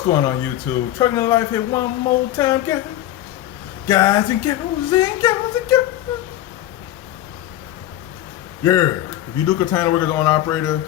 What's going on YouTube? Trucking in Life here one more time, guys and gals and gals and gals. Yeah, if you do container work as an owner operator,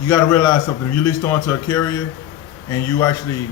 you got to realize something. If you lease onto a carrier and you actually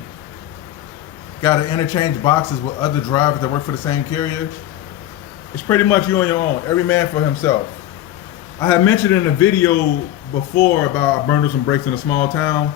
got to interchange boxes with other drivers that work for the same carrier, it's pretty much you on your own. Every man for himself. I had mentioned in a video before about I burned up some brakes in a small town.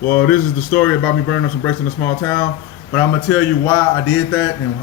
Well, this is the story about me burning up some brakes in a small town, but I'm gonna tell you why I did that and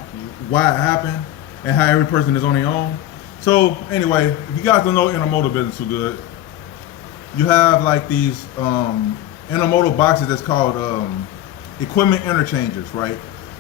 why it happened and how every person is on their own. So anyway, if you guys don't know intermodal business too good, you have like these intermodal boxes that's called equipment interchangers, right?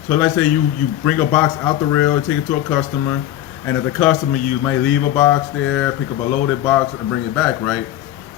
So let's say you bring a box out the rail, take it to a customer, and at the customer you may leave a box there, pick up a loaded box and bring it back, right?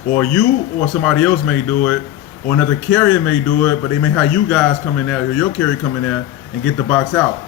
Or you or somebody else may do it, or another carrier may do it, but they may have you guys come in there or your carrier come in there and get the box out.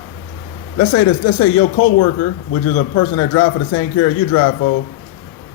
Let's say your coworker, which is a person that drives for the same carrier you drive for,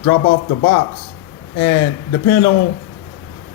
drop off the box, and depending on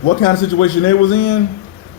what kind of situation they was in,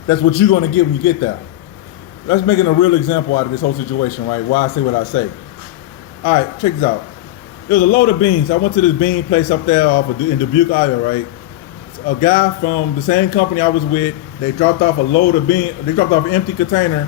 that's what you're gonna get when you get there. Let's make a real example out of this whole situation, right? Why I say what I say. All right, check this out. There was a load of beans. I went to this bean place up there in Dubuque, Iowa, right? A guy from the same company I was with, they dropped off a load of beans. They dropped off an empty container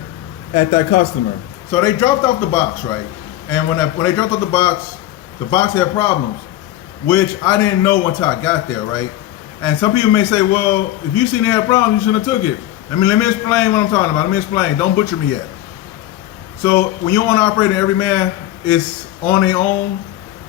at that customer. So they dropped off the box, right? And when they dropped off the box had problems, which I didn't know until I got there, right? And some people may say, well, if you seen they had problems, you shouldn't have took it. Let me explain what I'm talking about. Let me explain. Don't butcher me yet. So when you're on operating, every man is on their own.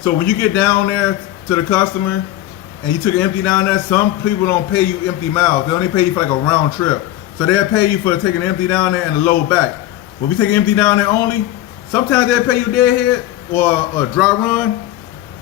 So when you get down there to the customer and you took it empty down there, some people don't pay you empty miles. They only pay you for like a round trip. So they'll pay you for taking empty down there and the load back. But if you take empty down there only, sometimes they'll pay you deadhead or a dry run,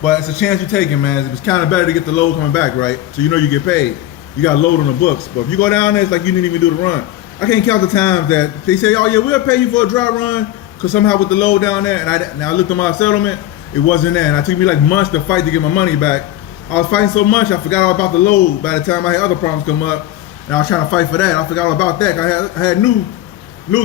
but it's a chance you're taking, man. It's kind of better to get the load coming back, right? So you know you get paid. You got a load on the books. But if you go down there, it's like you didn't even do the run. I can't count the times that they say, oh yeah, we'll pay you for a dry run, because somehow with the load down there, and I looked at my settlement, it wasn't there. And it took me like months to fight to get my money back. I was fighting so much, I forgot all about the load by the time I had other problems come up. And I was trying to fight for that. I forgot all about that. I had new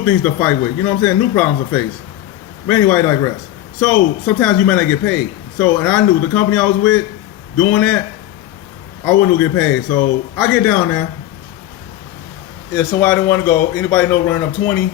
things to fight with. You know what I'm saying? New problems to face. But anyway, I digress. So sometimes you might not get paid. So, and I knew the company I was with doing that, I wouldn't get paid. So I get down there. If somebody didn't want to go, anybody know running up 20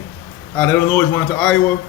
out of Illinois running to Iowa,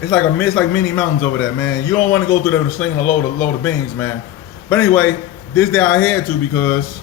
it's like many mountains over there, man. You don't want to go through there with slinging a load of beans, man. But anyway, this day I had to because,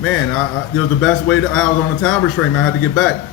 man, it was the best way that I was on the time restraint, man. I had to get back.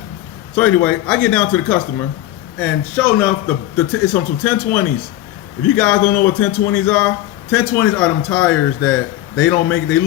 So anyway, I get down to the customer, and sure enough, it's on some 1020s. If you guys don't know what 1020s are, 1020s are them tires that they look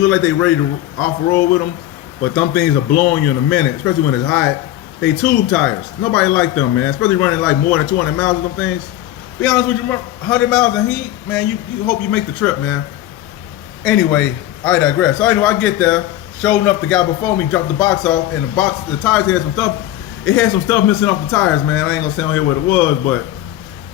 like they ready to off-road with them, but them things are blowing you in a minute, especially when it's hot. They tube tires. Nobody like them, man, especially running like more than 200 miles with them things. Be honest with you, 100 miles of heat, man, you hope you make the trip, man. Anyway, I digress. So anyway, I get there. Sure enough, the guy before me dropped the box off, and the tires had some stuff. It had some stuff missing off the tires, man. I ain't gonna say on here what it was, but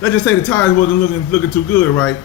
let's just say the tires wasn't looking too good, right?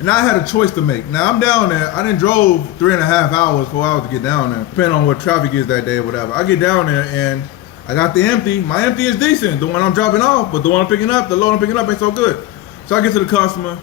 And I had a choice to make. Now I'm down there. I done drove 3.5 hours, 4 hours to get down there, depending on what traffic is that day or whatever. I get down there and I got the empty. My empty is decent, the one I'm dropping off, but the one I'm picking up, the load I'm picking up ain't so good. So I get to the customer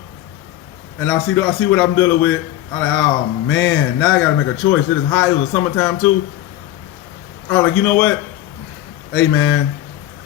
and I see what I'm dealing with. I'm like, oh man, now I gotta make a choice. It is hot, it was the summertime too. I was like, you know what? Hey man,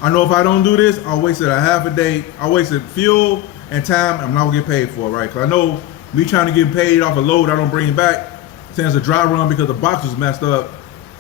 I know if I don't do this, I'll waste a half a day. I wasted fuel and time, I'm not gonna get paid for it, right? Because I know me trying to get paid off a load I don't bring it back, saying it's a dry run because the box was messed up.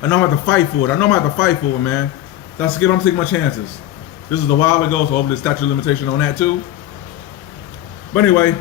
I know I'm gonna have to fight for it, man. That's good, I'm taking my chances. This is a while ago, so hopefully the statute of limitation on that too. But anyway,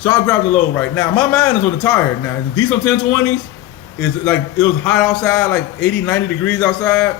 so I grabbed the load right now. My mind is on the tire. Now, these 1020s, is like, it was hot outside, like 80, 90 degrees outside.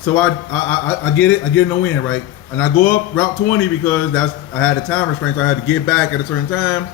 So I get it, I get in the wind, right? And I go up Route 20 because I had a time restraint, so I had to get back at a certain time.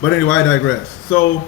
But anyway, I digress. So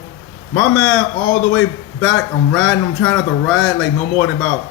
my man all the way back, I'm trying not to ride like no more than about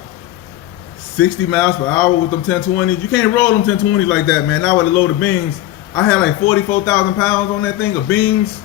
60 miles per hour with them 1020s. You can't roll them 1020s like that, man. Now with a load of beans, I had like 44,000 pounds on that thing of beans.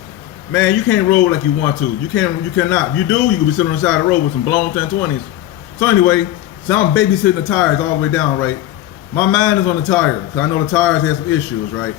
Man, you can't roll like you want to. You cannot. If you do, you could be sitting on the side of the road with some blown 1020s. So anyway, So I'm babysitting the tires all the way down, right? My mind is on the tires, because I know the tires have some issues, right?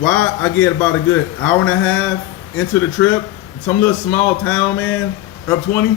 Why I get about a good hour and a half into the trip, some little small town, man, up 20.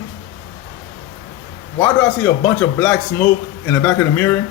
Why do I see a bunch of black smoke in the back of the mirror?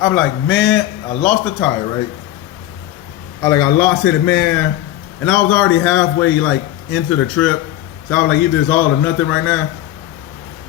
I'm like, man, I lost the tire, right? I lost it, man. And I was already halfway like into the trip. So I was like, either it's all or nothing right now.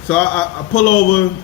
So I pull over.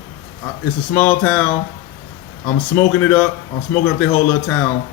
It's a small town. I'm smoking it up. I'm smoking up the whole little town.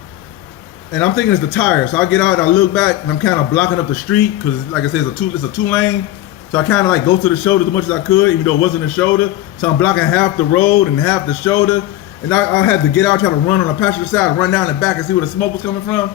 And I'm thinking it's the tire. So I get out and I look back and I'm kind of blocking up the street because, like I said, it's a two lane. So I kind of like go to the shoulder as much as I could, even though it wasn't a shoulder. So I'm blocking half the road and half the shoulder. And I had to get out, try to run on the passenger side, and run down the back and see where the smoke was coming from.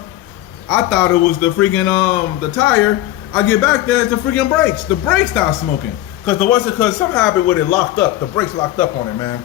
I thought it was the freaking the tire. I get back there, it's the freaking brakes. The brakes start smoking. Because somehow happened with it locked up. The brakes locked up on it, man.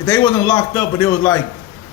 They wasn't locked up, but it was like,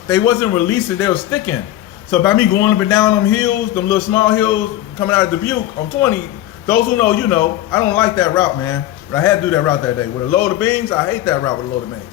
they wasn't releasing, they were sticking. So by me going up and down them hills, them little small hills coming out of Dubuque on 20, those who know, you know, I don't like that route, man. But I had to do that route that day. With a load of beans, I hate that route with a load of beans.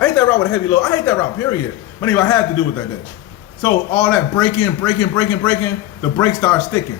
I hate that route with a heavy load. I hate that route, period. But anyway, I had to do it that day. So all that braking, the brakes started sticking.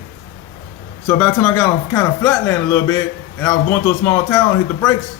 So by the time I got on kind of flatland a little bit, and I was going through a small town and hit the brakes,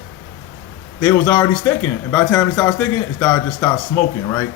they was already sticking. And by the time it started sticking, it started smoking, right?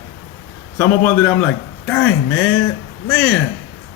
So I'm up under there, I'm like, dang, man.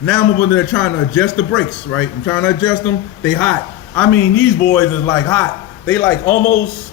Now I'm up under there trying to adjust the brakes, right? I'm trying to adjust them, they hot. I mean, these boys is like hot. They almost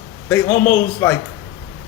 like,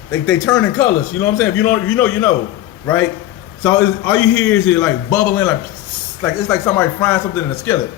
they turning colors, you know what I'm saying? If you know, you know, right? So all you hear is it like bubbling, like it's like somebody frying something in a skillet,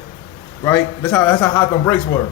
right? That's how hot them brakes were.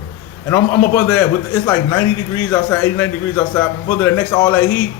And I'm up under there, it's like 90 degrees outside, 89 degrees outside. I'm up there next to all that heat.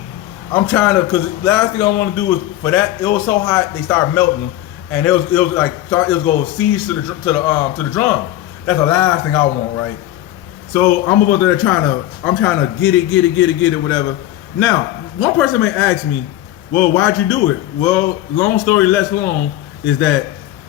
I'm trying to, because the last thing I want to do was, for that, it was so hot, they started melting. And it was going to seize to the drum. That's the last thing I want, right? So I'm up there trying to get it, whatever. Now, one person may ask me, well, why'd you do it? Well, long story less long is that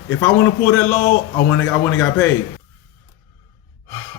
if I want to pull that load, I want to got paid.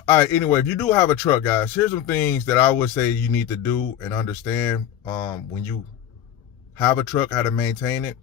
All right, anyway, if you do have a truck, guys, here's some things that I would say you need to do and understand when you have a truck, how to maintain it.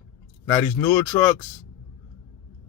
Now, these newer trucks,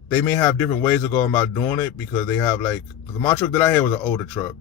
they may have different ways of going about doing it because they have because my truck that I had was an older truck.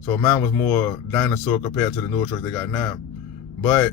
So mine was more dinosaur compared to the newer trucks they got now. But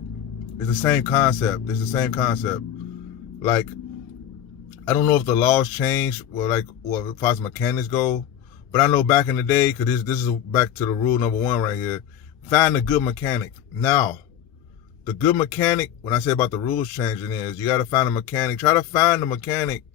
it's the same concept. Like, I don't know if the laws changed or as far as mechanics go. But I know back in the day, because this is back to the rule number 1 right here, find a good mechanic. Now, the good mechanic, when I say about the rules changing is, you got to find a mechanic. Try to find a mechanic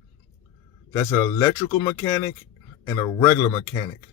that's an electrical mechanic and a regular mechanic.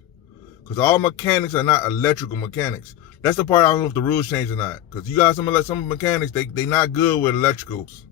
Because all mechanics are not electrical mechanics. That's the part I don't know if the rules change or not. Because you got some mechanics, they not good with electricals.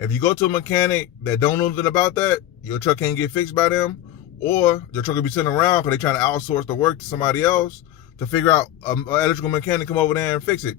If you go to a mechanic that don't know nothing about that, your truck can't get fixed by them. Or your truck will be sitting around because they're trying to outsource the work to somebody else to figure out an electrical mechanic come over there and fix it.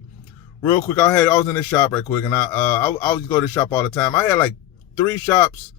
Real quick, I was in this shop right quick, and I always go to the shop all the time. I had 3 shops.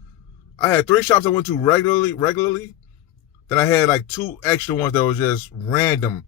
I had 3 shops I went to regularly. Then I had 2 extra ones that were just random.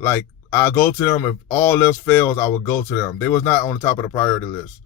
I go to them. If all else fails, I would go to them. They was not on the top of the priority list.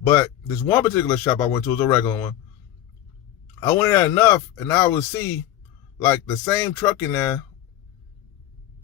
But this one particular shop I went to was a regular one. I went in there enough, and I would see the same truck in there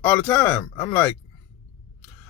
all the time. I'm like,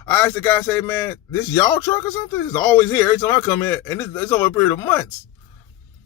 I asked the guy, say, man, this y'all truck or something? It's always here every time I come in, and it's over a period of months.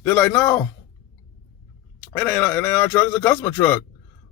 They're like, no, it ain't our truck, it's a customer truck.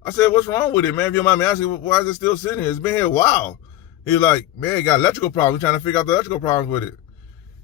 I said, what's wrong with it, man? If you don't mind me asking, why is it still sitting here? It's been here a while. He was like, man, it got electrical problems. We're trying to figure out the electrical problems with it.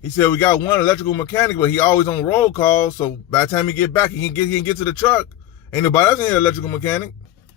He said, we got one electrical mechanic, but he always on roll call, so by the time he get back, he can get to the truck. Ain't nobody else in here electrical mechanic.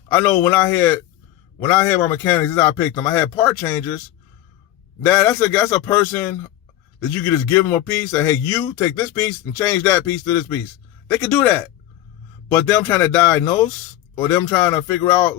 I know when I had my mechanics, this is how I picked them. I had part changers. That's a person that you could just give them a piece and, hey, you take this piece and change that piece to this piece. They could do that. But them trying to diagnose or them trying to figure out,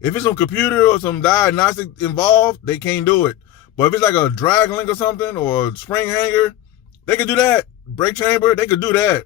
if it's some computer or some diagnostic involved, they can't do it. But if it's a drag link or something or a spring hanger, they could do that. Brake chamber, they could do that.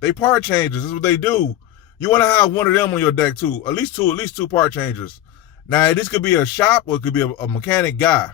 They part changers. This is what they do. You want to have one of them on your deck too. At least two part changers. Now, this could be a shop or it could be a mechanic guy.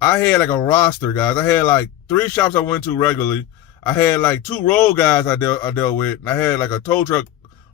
I had like a roster, guys. I had like 3 shops I went to regularly. I had like 2 road guys I dealt with, and I had like a tow truck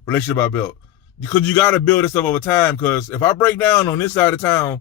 relationship I built. Because you got to build this stuff over time. Because if I break down on this side of town,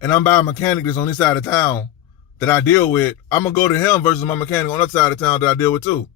and I'm by a mechanic that's on this side of town that I deal with, I'm gonna go to him versus my mechanic on the other side of town that I deal with too.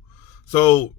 So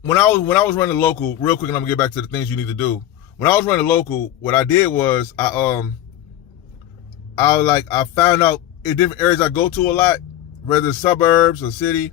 when I was running local, real quick, and I'm gonna get back to the things you need to do. When I was running local, what I did was I found out in different areas I go to a lot, whether it's suburbs or city.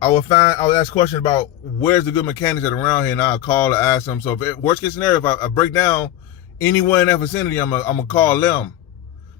I would ask questions about where's the good mechanics that are around here, and I'll call or ask them. So if worst case scenario, if I break down anywhere in that vicinity, I'm gonna call them,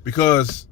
because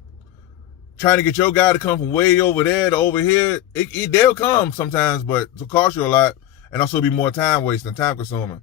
trying to get your guy to come from way over there to over here, they'll come sometimes, but it'll cost you a lot, and also be more time wasting, time consuming.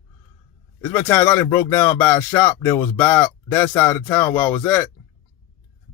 There's been times I done broke down by a shop that was by that side of town where I was at,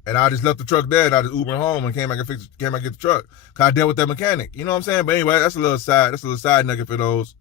and I just left the truck there, and I just Ubered home and came back and get the truck, because I dealt with that mechanic. You know what I'm saying? But anyway, that's a little side nugget for those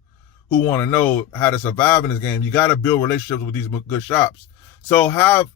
who want to know how to survive in this game. You got to build relationships with these good shops. So have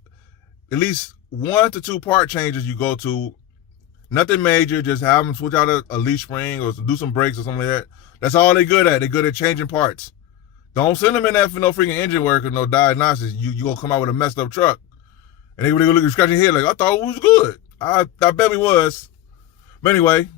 at least 1 to 2 part changes you go to. Nothing major, just have them switch out a leaf spring or do some brakes or something like that. That's all they're good at. They're good at changing parts. Don't send them in there for no freaking engine work or no diagnosis. You gonna come out with a messed up truck. And they gonna look at scratching your head like, I thought it was good. I bet we was. But anyway,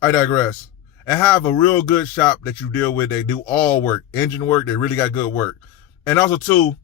I digress. And have a real good shop that you deal with. They do all work, engine work. They really got good work. And also too,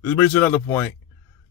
this brings to another point.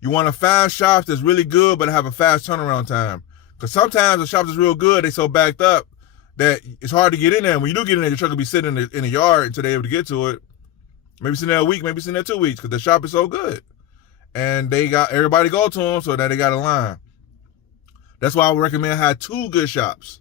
You want to find shops that's really good but have a fast turnaround time. Because sometimes the shops is real good, they so backed up that it's hard to get in there. And when you do get in there, your truck will be sitting in the yard until they're able to get to it. Maybe sitting there a week, maybe sitting there 2 weeks, because the shop is so good. And they got everybody go to them, so that they got a line. That's why I would recommend have 2 good shops.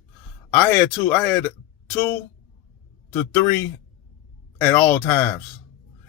I had 2 to 3 at all times.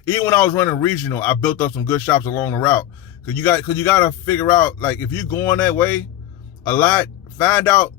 Even when I was running regional, I built up some good shops along the route. Cause you got to figure out, like, if you're going that way a lot, find out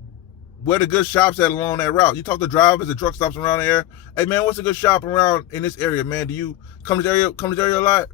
where the good shops at along that route. You talk to drivers and truck stops around there. Hey man, what's a good shop around in this area, man? Do you come to this area a lot?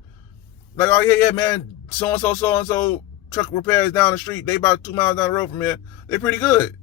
Like, oh yeah, man, so and so truck repairs down the street. They about 2 miles down the road from here. They pretty good.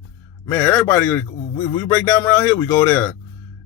Man, everybody, we break down around here, we go there.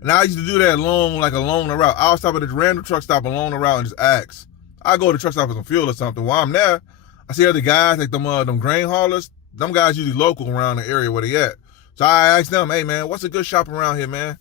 And I used to do that along the route. I'll stop at a random truck stop along the route and just ask. I go to the truck stop for some fuel or something. While I'm there, I see other guys, like them grain haulers. Them guys usually local around the area where they at. So I ask them, hey man, what's a good shop around here, man?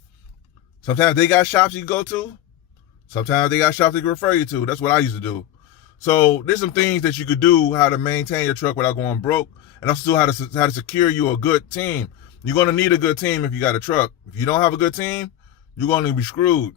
Sometimes they got shops you can go to. Sometimes they got shops they can refer you to. That's what I used to do. So there's some things that you could do, how to maintain your truck without going broke, and also how to secure you a good team. You're gonna need a good team if you got a truck. If you don't have a good team, you're gonna be screwed,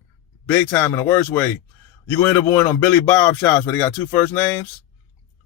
big time in the worst way. You're gonna end up going on Billy Bob shops where they got 2 first names.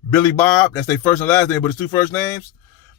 Billy Bob, that's their first and last name, but it's 2 first names.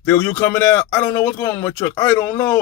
They go, you coming out? I don't know what's going on with my truck. I don't know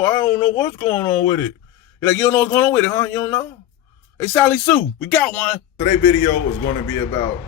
what's going on with it. You're like, you don't know what's going on with it, huh? You don't know? Hey, Sally Sue, we got one. Today's video is going to be about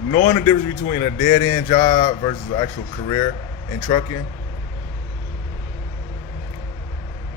knowing the difference between a dead-end job versus an actual career in trucking.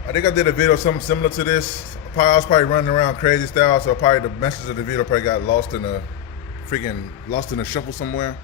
I think I did a video something similar to this. I was probably running around crazy style, so probably the message of the video probably got lost in a shuffle somewhere.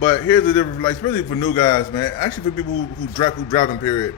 But here's the difference, like, especially for new guys, man. Actually, for people who driving, period.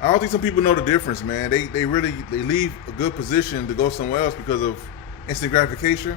I don't think some people know the difference, man. They leave a good position to go somewhere else because of instant gratification.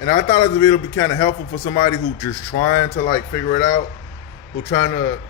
And I thought this video would be kind of helpful for somebody who just trying to like figure it out, who trying to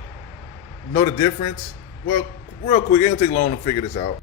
know the difference. Well, real quick, it ain't gonna take long to figure this out.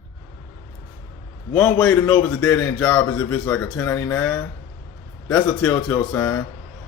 One way to know if it's a dead-end job is if it's like a 1099. That's a telltale sign.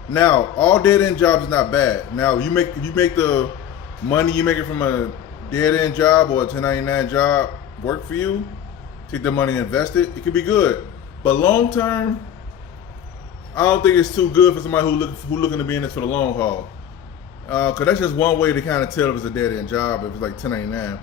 Now, all dead-end jobs is not bad. Now, if you make the money you make it from a dead-end job or a 1099 job work for you, take the money and invest it, it could be good. But long-term, I don't think it's too good for somebody who looking to be in this for the long haul. Cause that's just one way to kind of tell if it's a dead-end job, if it's like 1099.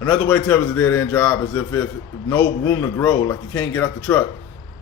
Another way to tell if it's a dead-end job is if no room to grow, like you can't get out the truck.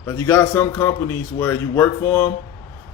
Like you got some companies where you work for them,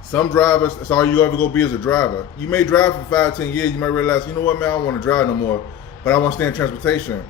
some drivers, that's all you ever gonna be as a driver. You may drive for 5-10 years, you might realize, you know what, man, I don't want to drive no more, but I want to stay in transportation.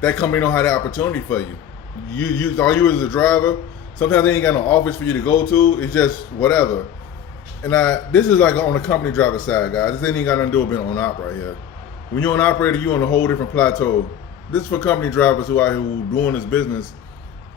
That company don't have that opportunity for you. You as a driver, sometimes they ain't got no office for you to go to. It's just whatever. And this is like on the company driver side, guys. This ain't even got nothing to do with being on op right here. When you're an operator, you're on a whole different plateau. This is for company drivers who are doing this business,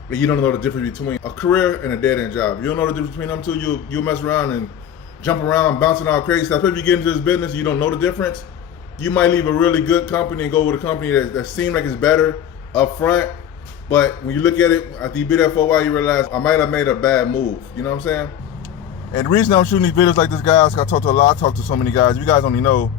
and you don't know the difference between a career and a dead-end job. You don't know the difference between them two. You'll mess around and jump around, bouncing all crazy stuff. Especially if you get into this business, you don't know the difference. You might leave a really good company and go with a company that seems like it's better up front. But when you look at it, after you be there for a while, you realize I might have made a bad move. You know what I'm saying? And the reason I'm shooting these videos like this, guys, I talk to a lot. I talk to so many guys. You guys only know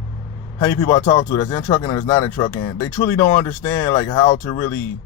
how many people I talk to that's in trucking and that's not in trucking. They truly don't understand like how to really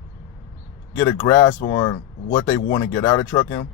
get a grasp on what they want to get out of trucking.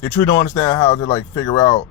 They truly don't understand how to like figure out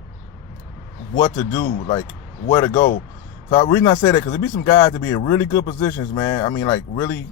what to do, like where to go. So the reason I say that, because there be some guys that be in really good positions, man. I mean, like really,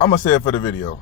I'm gonna say it for the video.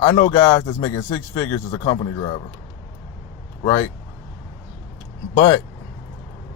I know guys that's making 6 figures as a company driver, right? But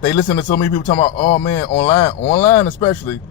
they listen to so many people talking about, oh man, online especially,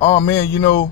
oh man, you know,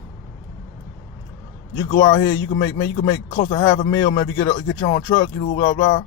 you go out here, you can make close to $500,000, man, if you get your own truck, you know, blah blah.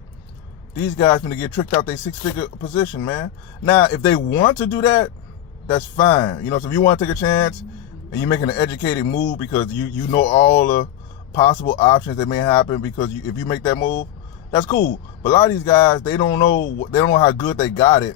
These guys gonna get tricked out their 6-figure position, man. Now, if they want to do that, that's fine. You know, so if you want to take a chance and you're making an educated move because you know all the possible options that may happen because if you make that move, that's cool. But a lot of these guys, they don't know how good they got it,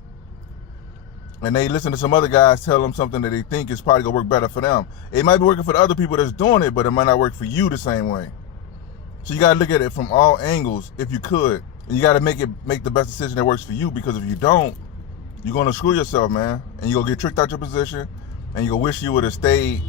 and they listen to some other guys tell them something that they think is probably gonna work better for them. It might be working for the other people that's doing it, but it might not work for you the same way. So you gotta look at it from all angles if you could, and you gotta make the best decision that works for you, because if you don't, you're gonna screw yourself, man, and you're gonna get tricked out your position, and you're gonna wish you would have stayed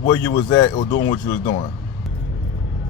where you was at or doing what you was doing.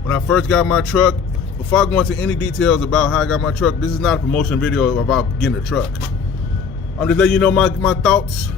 When I first got my truck, before I go into any details about how I got my truck, this is not a promotion video about getting a truck. I'm just letting you know my thoughts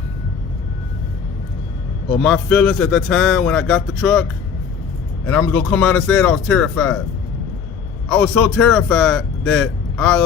or my feelings at the time when I got the truck. And I'm just gonna come out and say it, I was terrified. I was so terrified that I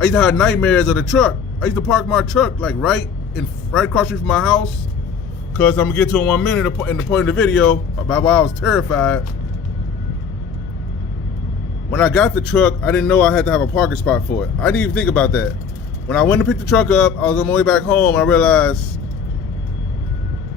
used to have nightmares of the truck. I used to park my truck like right across the street from my house, because I'm gonna get to it in 1 minute in the point of the video about why I was terrified. When I got the truck, I didn't know I had to have a parking spot for it. I didn't even think about that. When I went to pick the truck up, I was on my way back home, I realized,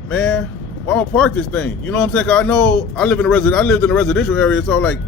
man, why don't I park this thing? You know what I'm saying? 'Cause I know I lived in a residential area, so like,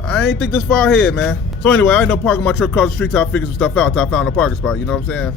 I ain't think this far ahead, man. So anyway, I ended up parking my truck across the street till I figured some stuff out, till I found a parking spot, you know what I'm saying?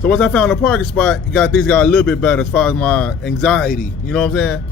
So once I found a parking spot, things got a little bit better as far as my anxiety, you know what I'm saying?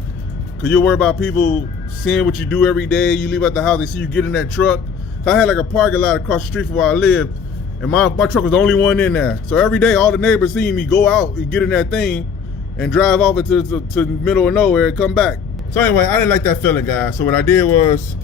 Cause you're worried about people seeing what you do every day. You leave out the house, they see you get in that truck. So I had like a parking lot across the street from where I lived, and my truck was the only one in there. So every day, all the neighbors see me go out and get in that thing and drive off into the middle of nowhere and come back. So anyway, I didn't like that feeling, guys. So what I did was,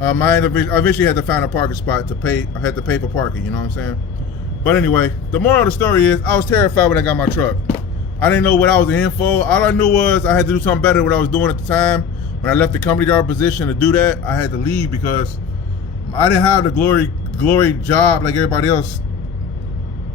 I eventually had to find a parking spot to pay. I had to pay for parking, you know what I'm saying? But anyway, the moral of the story is, I was terrified when I got my truck. I didn't know what I was in for. All I knew was I had to do something better than what I was doing at the time. When I left the company driver position to do that, I had to leave because I didn't have the glory job like everybody else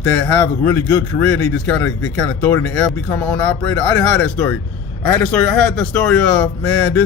that have a really good career and they kind of throw it in the air, become an owner operator. I didn't have that story. I had the story of, man,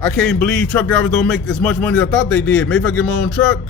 I can't believe truck drivers don't make as much money as I thought they did. Maybe if I get my own truck,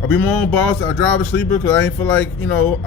I'll be my own boss. I'll drive a sleeper because I ain't feel like, you know,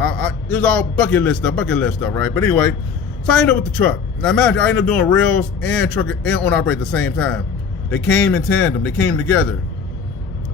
it was all bucket list stuff, right? But anyway, so I ended up with the truck. Now imagine I ended up doing rails and truck and owner operator at the same time. They came in tandem. They came together.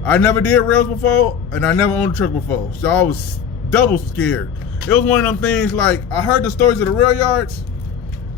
I never did rails before, and I never owned a truck before, so I was double scared. It was one of them things like, I heard the stories of the rail yards,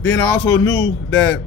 then I also knew that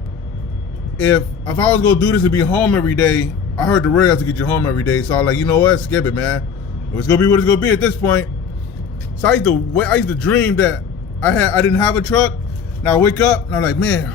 if I was gonna do this and be home every day, I heard the rails to get you home every day, so I was like, you know what, skip it, man. It's gonna be what it's gonna be at this point. So I used to dream that I didn't have a truck. Now I wake up and I'm like, man,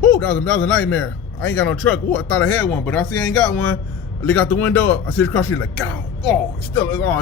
whoo, that was a nightmare. I ain't got no truck. Ooh, I thought I had one, but I see I ain't got one. I look out the window, I see it across the street, like, God,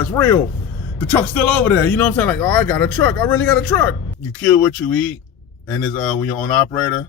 it's real. The truck's still over there. You know what I'm saying? Like, oh, I got a truck. I really got a truck. You kill what you eat, and it's when you're on operator.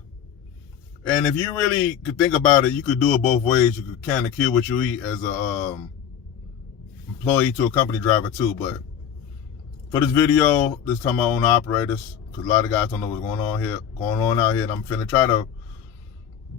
And if you really could think about it, you could do it both ways. You could kind of kill what you eat as a employee to a company driver too. But for this video, this time I own operators, because a lot of guys don't know what's going on out here, and I'm finna try to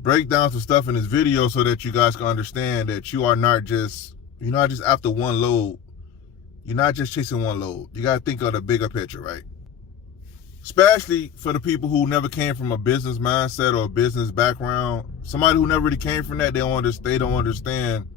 break down some stuff in this video so that you guys can understand that you're not just after one load. You're not just chasing one load. You got to think of the bigger picture, right? Especially for the people who never came from a business mindset or a business background. Somebody who never really came from that, they don't understand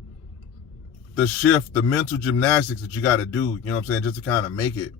the shift, the mental gymnastics that you got to do, you know what I'm saying, just to kind of make it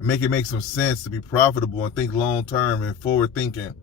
make some sense, to be profitable and think long term and forward thinking.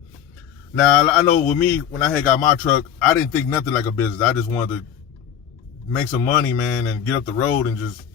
Now, I know with me, when I had got my truck, I didn't think nothing like a business. I just wanted to make some money, man, and get up the road and just,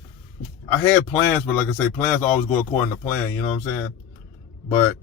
I had plans, but like I say, plans always go according to plan, you know what I'm saying? But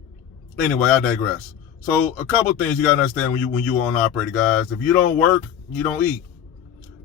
anyway, I digress. So a couple things you gotta understand when you own operator, guys. If you don't work, you don't eat.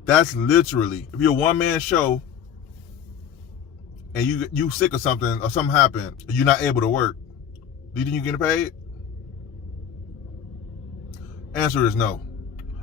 That's literally, if you're a one-man show and you sick or something happened, you're not able to work, do you think you're getting paid? Answer is no.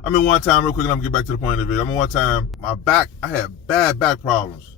I mean, one time, real quick, and I'm gonna get back to the point of the video. I mean, one time, I had bad back problems.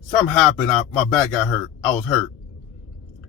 Something happened, my back got hurt. I was hurt.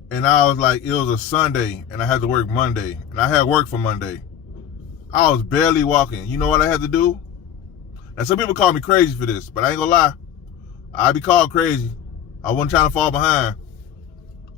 And I was like, it was a Sunday, and I had to work Monday. And I had work for Monday. I was barely walking. You know what I had to do? And some people call me crazy for this, but I ain't gonna lie. I be called crazy. I wasn't trying to fall behind.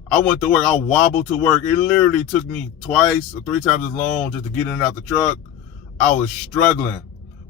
I went to work. I wobbled to work. It literally took me 2 or 3 times as long just to get in and out the truck. I was struggling.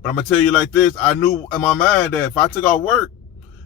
But I'm gonna tell you like this. I knew in my mind that if I took off work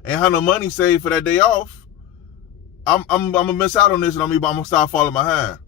and had no money saved for that day off, I'm gonna miss out on this, and I'm gonna start falling behind.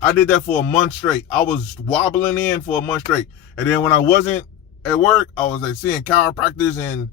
I did that for a month straight. I was wobbling in for a month straight. And then when I wasn't at work, I was like seeing chiropractors and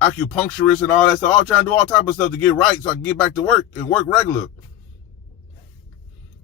acupuncturists and all that stuff. I was trying to do all type of stuff to get right so I can get back to work and work regular.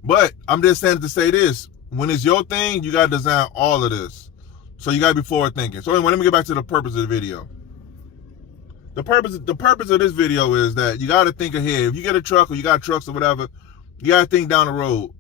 But I'm just saying to say this. When it's your thing, you gotta design all of this. So you gotta be forward thinking. So anyway, let me get back to the purpose of the video. The purpose of this video is that you got to think ahead. If you get a truck or you got trucks or whatever, you got to think down the road.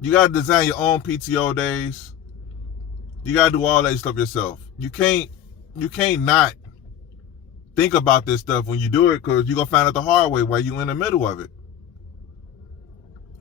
You got to design your own PTO days. You got to do all that stuff yourself. You can't not think about this stuff when you do it, because you're going to find out the hard way while you're in the middle of it.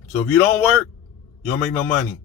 So if you don't work, you don't make no money.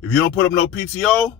If you don't put up no PTO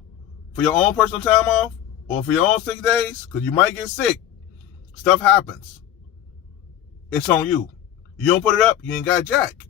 for your own personal time off or for your own 6 days, because you might get sick, stuff happens. It's on you. You don't put it up, you ain't got jack.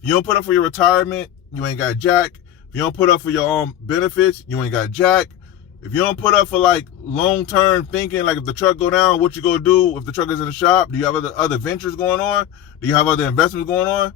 You don't put up for your retirement, you ain't got jack. If you don't put up for your own benefits, you ain't got jack. If you don't put up for like long-term thinking, like if the truck go down, what you gonna do if the truck is in the shop? Do you have other ventures going on? Do you have other investments going on?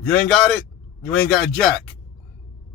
If you ain't got it, you ain't got jack.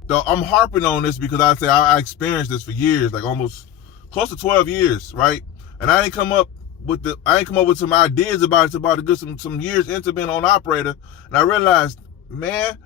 So I'm harping on this because I experienced this for years, like almost close to 12 years, right? And I ain't come up with some ideas about it to get some years into being an operator, and I realized, man,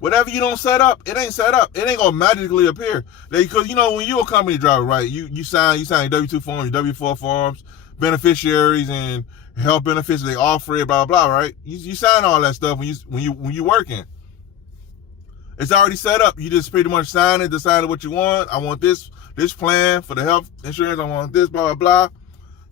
whatever you don't set up, it ain't set up. It ain't gonna magically appear. Because you know when you're a company driver, right? You sign your W-2 forms, your W-4 forms, beneficiaries and health benefits they offer it, blah blah, right? You sign all that stuff when you working. It's already set up. You just pretty much sign it, decide what you want. I want this plan for the health insurance. I want this, blah blah blah.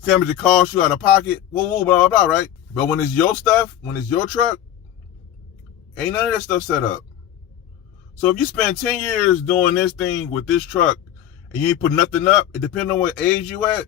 See how much it costs you out of pocket, whoa, blah, blah, blah, right? But when it's your stuff, when it's your truck, ain't none of that stuff set up. So if you spend 10 years doing this thing with this truck and you ain't put nothing up, it depends on what age you at.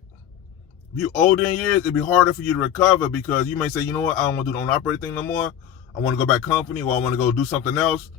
If you older in years, it'd be harder for you to recover, because you may say, you know what, I don't want to do the owner-operator thing no more. I want to go back company, or I want to go do something else.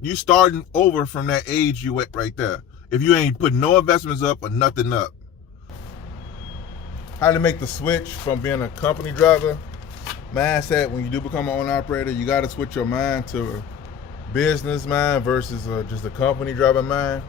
You starting over from that age you at right there. If you ain't putting no investments up or nothing up. How to make the switch from being a company driver mindset when you do become an owner operator. You got to switch your mind to a business mind versus just a company driver mind.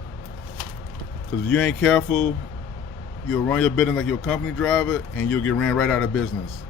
Because if you ain't careful, you'll run your business like you're a company driver and you'll get ran right out of business.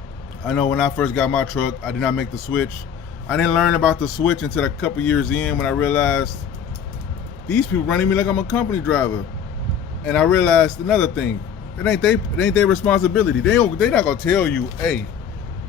I know when I first got my truck, I did not make the switch. I didn't learn about the switch until a couple years in, when I realized these people running me like I'm a company driver. And I realized another thing. It ain't their responsibility. They not gonna tell you, hey,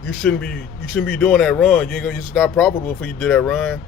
you shouldn't be doing that run. It's not profitable for you to do that run.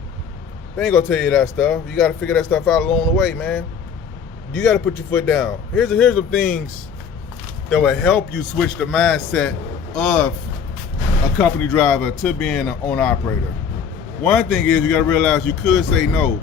They ain't gonna tell you that stuff. You gotta figure that stuff out along the way, man. You gotta put your foot down. Here's some things that will help you switch the mindset of a company driver to being an owner operator. One thing is, you gotta realize you could say no.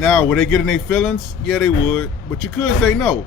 Now, would they get in their feelings? Yeah, they would. But you could say no.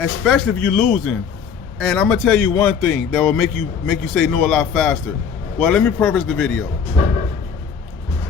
Especially if you're losing. And I'm gonna tell you one thing that will make you say no a lot faster. Well, let me preface the video.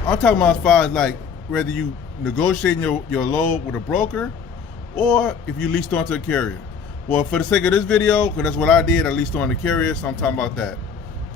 I'm talking about as far as like whether you negotiating your load with a broker or if you leased onto a carrier. Well, for the sake of this video, because that's what I did, I leased on the carrier, so I'm talking about that.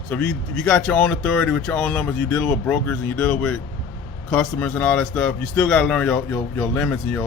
So if you got your own authority with your own numbers, you dealing with brokers and you dealing with customers and all that stuff, you still gotta learn your limits and you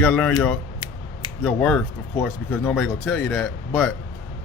gotta learn your worth, of course, because nobody gonna tell you that. But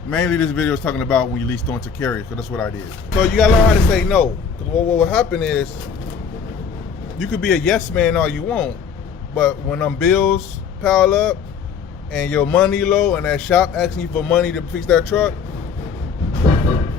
mainly this video is talking about when you leased onto carriers, so that's what I did. So you gotta learn how to say no. Because what will happen is you could be a yes man all you want, but when them bills pile up and your money low and that shop asking you for money to fix that truck,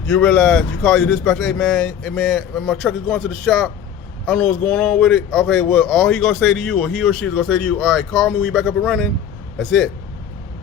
you realize you call your dispatcher, hey man, my truck is going to the shop. I don't know what's going on with it. Okay, well, all he gonna say to you, or he or she is gonna say to you, all right, call me when you back up and running. That's it.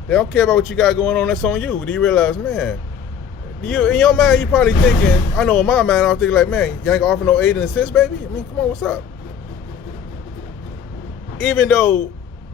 They don't care about what you got going on. That's on you. Do you realize, man? In your mind, you probably thinking. I know in my mind, I was thinking like, man, you ain't offering no aid and assist, baby. I mean, come on, what's up? Even though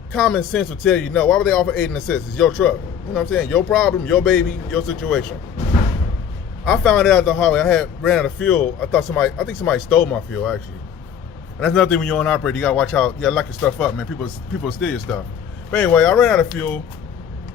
common sense would tell you, no, why would they offer aid and assist? It's your truck. You know what I'm saying? Your problem, your baby, your situation. I found it out the hallway. I ran out of fuel. I think somebody stole my fuel actually. And that's another thing when you're on operator, you gotta watch out. You gotta lock your stuff up, man. People steal your stuff. But anyway, I ran out of fuel,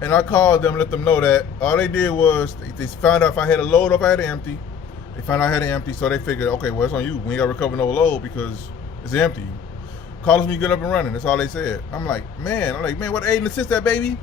and I called them, let them know that all they did was they found out if I had a load or if I had it empty. They found out I had it empty, so they figured, okay, well it's on you. We ain't gotta recover no load because it's empty. Call us when you get up and running. That's all they said. I'm like, man, what aid and assist that, baby?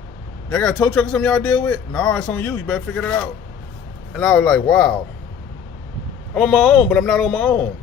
Y'all got a tow truck or something y'all deal with? No, it's on you. You better figure it out. And I was like, wow. I'm on my own, but I'm not on my own.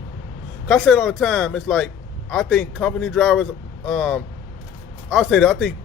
I say it all the time. It's like, I think company drivers, I'll say that I think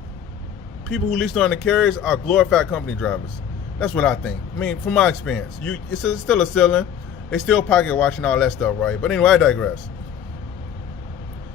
people who lease on the carriers are glorified company drivers. That's what I think. I mean, from my experience, it's still a ceiling. They still pocket watching all that stuff, right? But anyway, I digress.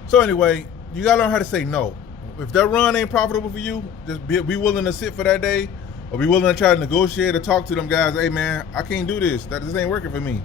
So anyway, you gotta learn how to say no. If that run ain't profitable for you, just be willing to sit for that day, or be willing to try to negotiate or talk to them guys. Hey man, I can't do this. This ain't working for me.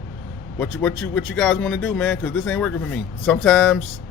What you guys want to do, man? Because this ain't working for me. Sometimes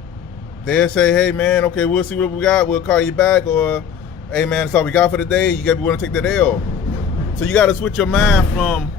they'll say, hey man, okay, we'll see what we got. We'll call you back, or hey man, that's all we got for the day. You gotta be willing to take that L. So you gotta switch your mind from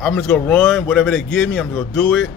I'm just gonna run whatever they give me. I'm just gonna do it.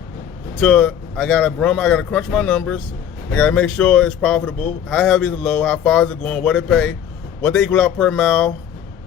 To I gotta crunch my numbers. I gotta make sure it's profitable. How heavy is the load? How far is it going? What it pay? What they equal out per mile?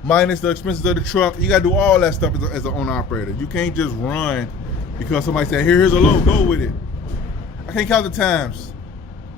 Minus the expenses of the truck. You gotta do all that stuff as an owner operator. You can't just run because somebody said, here's a load, go with it. I can't count the times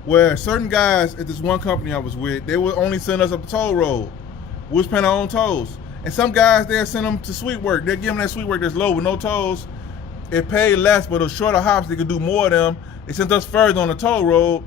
where certain guys at this one company I was with, they would only send us up the toll road. We was paying our own tolls. And some guys, they'll send them to sweet work. They'll give them that sweet work that's low with no tolls. It paid less, but those shorter hops, they could do more of them. They sent us further on the toll road.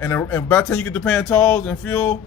And by the time you get to paying tolls and fuel,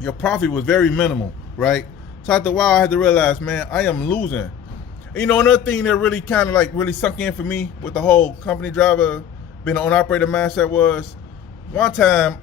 your profit was very minimal, right? So after a while, I had to realize, man, I am losing. And you know, another thing that really kind of like really sunk in for me with the whole company driver, being an owner-operator mindset was, one time,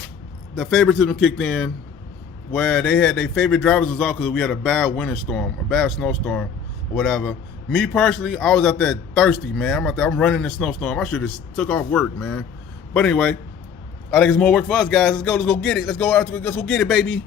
the favoritism kicked in where they had their favorite drivers was all because we had a bad winter storm, a bad snowstorm, or whatever. Me personally, I was out there thirsty, man. I'm out there, I'm running the snowstorm. I should have took off work, man. But anyway, I think it's more work for us guys. Let's go get it. Let's go get it, baby.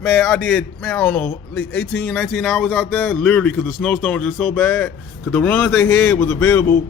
Man, I don't know, 18, 19 hours out there, literally, because the snowstorm was just so bad. Because the runs they had was available.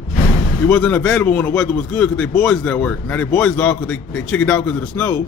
It wasn't available when the weather was good because they boys is at work. Now they boys is off because they chickened out because of the snow.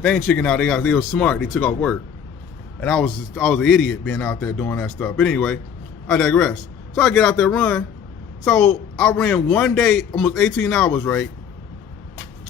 They ain't chickened out. They were smart. They took off work. And I was an idiot being out there doing that stuff. But anyway, I digress. So I get out there run. So I ran one day, almost 18 hours, right?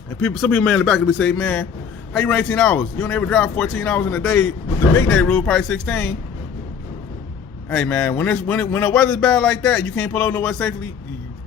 And some people in the back of me say, man, how you run 18 hours? You don't ever drive 14 hours in a day. With the big day rule, probably 16. Hey man, when the weather's bad like that, you can't pull over nowhere safely.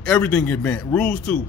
Everything get bent. Rules too.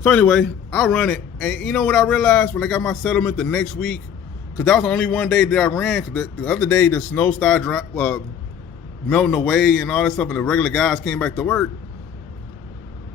So anyway, I run it, and you know what I realized when I got my settlement the next week, because that was the only one day that I ran. Because the other day the snow started melting away and all that stuff, and the regular guys came back to work,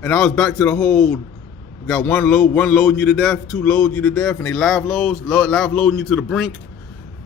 and I was back to the whole. Got one loading you to death, two loading you to death, and they live loading you to the brink.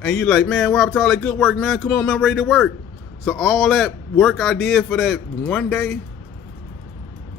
And you like, man, what happened to all that good work, man? Come on, man, I'm ready to work. So all that work I did for that one day,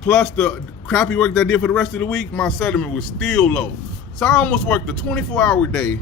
plus the crappy work that I did for the rest of the week, my settlement was still low. So I almost worked a 24-hour day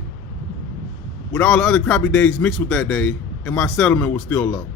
with all the other crappy days mixed with that day. and my settlement was still low.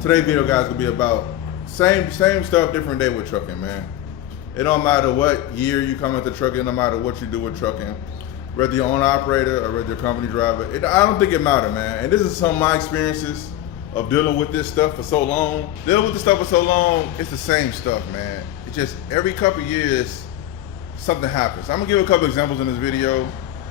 Today's video, guys, will be about same stuff, different day with trucking, man. It don't matter what year you come into trucking, no matter what you do with trucking, whether you're owner operator or whether you're a company driver. I don't think it matters, man. And this is some of my experiences of dealing with this stuff for so long. Dealing with this stuff for so long, it's the same stuff, man. It's just every couple of years, something happens. I'm gonna give a couple examples in this video,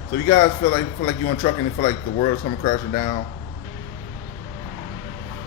so you guys feel like you're in trucking and feel like the world's coming crashing down.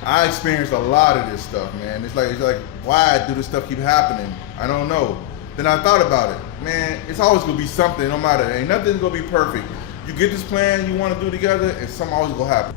I experienced a lot of this stuff, man. It's like why do this stuff keep happening? I don't know. Then I thought about it, man. It's always gonna be something, no matter. Ain't nothing's gonna be perfect. You get this plan you want to do together, and something always gonna happen.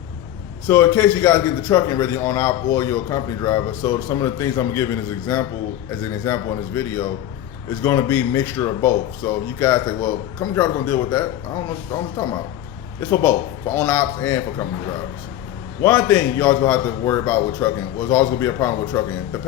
So in case you guys get the trucking ready on op or you're a company driver, so some of the things I'm giving as an example in this video is going to be mixture of both. So you guys say, well, company drivers don't deal with that. I don't know what you're talking about. It's for both, for on ops and for company drivers. One thing you always gonna have to worry about with trucking was always gonna be a problem with trucking. The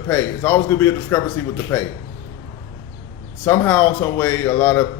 pay. It's always gonna be a discrepancy with the pay. Somehow, some way, a lot of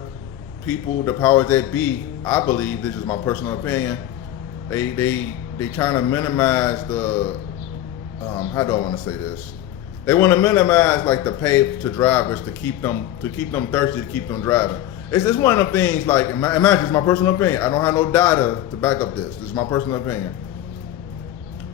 people, the powers that be, I believe, this is my personal opinion, they trying to minimize the how do I want to say this? They want to minimize like the pay to drivers to keep them thirsty, to keep them driving. It's just one of them things. Like, imagine, it's my personal opinion. I don't have no data to back up this. This is my personal opinion.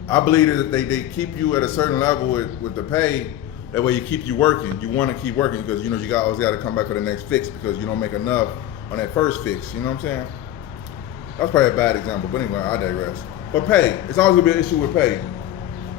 I believe that they keep you at a certain level with the pay. That way, you keep you working. You want to keep working because you know you always got to come back for the next fix because you don't make enough on that first fix. You know what I'm saying? That's probably a bad example, but anyway, I digress. But pay, it's always gonna be an issue with pay.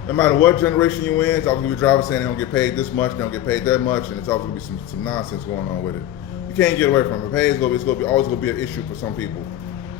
No matter what generation you in, it's always gonna be drivers saying they don't get paid this much, they don't get paid that much, and it's always gonna be some nonsense going on with it. You can't get away from it. Pay is always gonna be an issue for some people.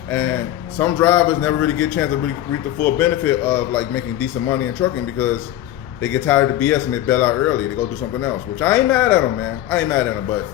And some drivers never really get a chance to really reap the full benefit of like making decent money in trucking because they get tired of the BS and they bail out early. They go do something else, which I ain't mad at them, man. I ain't mad at them, but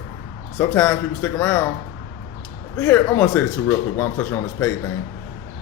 sometimes people stick around. But here, I want to say this too real quick while I'm touching on this pay thing.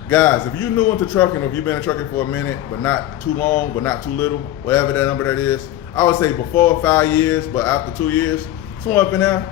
Guys, if you're new into trucking or if you've been in trucking for a minute, but not too long, but not too little, whatever that number that is, I would say before 5 years, but after 2 years, somewhere up in there,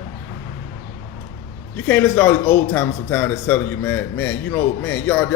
you can't listen to all these old timers sometimes that's telling you, man, you know, man, y'all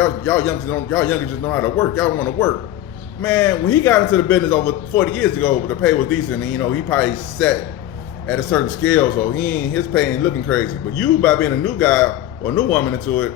youngsters just know how to work. Y'all want to work. Man, when he got into the business over 40 years ago, the pay was decent, and you know, he probably set at a certain scale, so his pay ain't looking crazy. But you, by being a new guy or a new woman into it,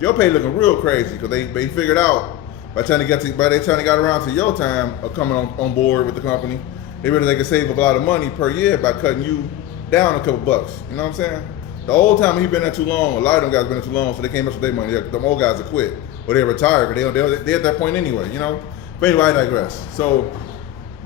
your pay looking real crazy because they figured out by the time they got around to your time of coming on board with the company, they realized they could save a lot of money per year by cutting you down a couple bucks. You know what I'm saying? The old time he been there too long, a lot of them guys been there too long, so they came up with their money. Them old guys have quit or they retired because they at that point anyway, you know. But anyway, I digress. So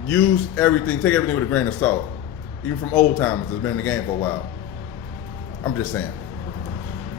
take everything with a grain of salt. Even from old timers that's been in the game for a while. I'm just saying.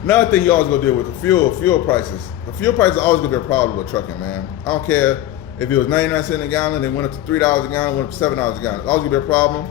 Another thing you always gonna deal with the fuel prices. The fuel prices are always gonna be a problem with trucking, man. I don't care if it was 99 cents a gallon, then went up to $3 a gallon, went up to $7 a gallon. It's always gonna be a problem.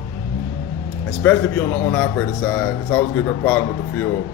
Especially if you're on the owner operator side, it's always gonna be a problem with the fuel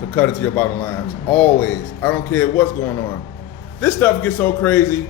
to cut it to your bottom lines. Always. I don't care what's going on. This stuff gets so crazy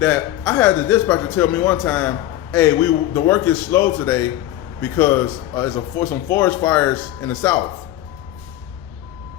that I had the dispatcher tell me one time, hey, the work is slow today because there's some forest fires in the south.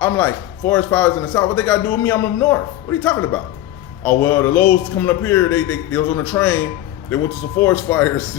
I'm like, forest fires in the south? What they got to do with me? I'm up north. What are you talking about? Oh, well, the loads coming up here, they was on the train. They went to some forest fires.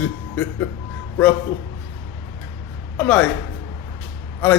Bro. I'm like,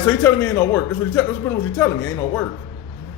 so you telling me ain't no work? That's what you telling me, ain't no work.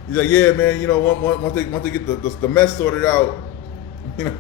He's like, yeah, man, you know, once they get the mess sorted out, you know,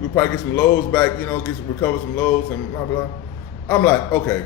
we'll probably get some loads back, you know, recover some loads and blah, blah. I'm like, okay.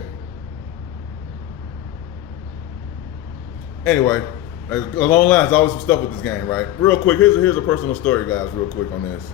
Anyway, along the lines, always some stuff with this game, right? Real quick, here's a personal story, guys, real quick on this.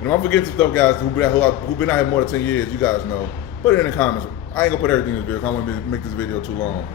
You know, I'm forgetting some stuff, guys, who've been out here more than 10 years, you guys know. Put it in the comments. I ain't gonna put everything in this video because I don't want to make this video too long.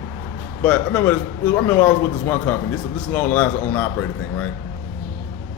But I remember I was with this one company. This is along the lines of owner operator thing, right?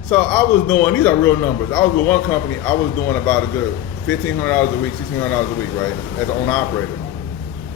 So I was doing, these are real numbers. I was with one company, I was doing about a good $1,500 a week, $1,600 a week, right? As an owner operator.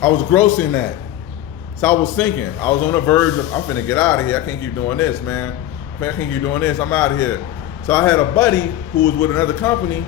I was grossing that. So I was thinking, I was on the verge of, I'm finna get out of here. I can't keep doing this, man. I can't keep doing this, I'm out of here. So I had a buddy who was with another company.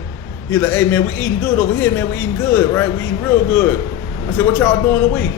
He's like, hey man, we eating good over here, man. We eating good, right? We eating real good. I said, what y'all doing a week?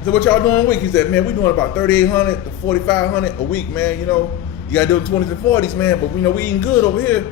I said, what y'all doing a week? He said, man, we doing about 3,800 to 4,500 a week, man. You know, you gotta do 20s and 40s, man. But you know, we eating good over here.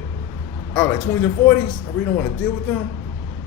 I was like 20s and 40s, I really don't want to deal with them.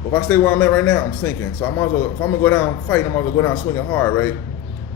But if I stay where I'm at right now, I'm sinking. So I might as well, if I'm gonna go down fighting, I might as well go down swinging hard, right?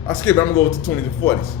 I skip it, I'm gonna go with the 20s and 40s.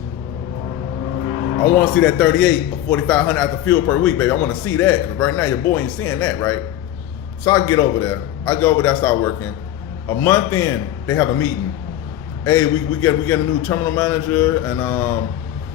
I want to see that 38 or 4,500 at the field per week, baby. I want to see that, because right now your boy ain't seeing that, right? So I get over there. I go over there, start working. A month in, they have a meeting. Hey, we get a new terminal manager, and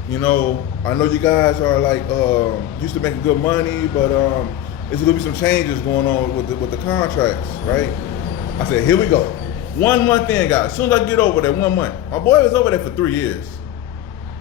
you know, I know you guys are like used to making good money, but there's gonna be some changes going on with the contracts, right? I said, here we go. 1 month in, guys. As soon as I get over there, 1 month. My boy was over there for 3 years.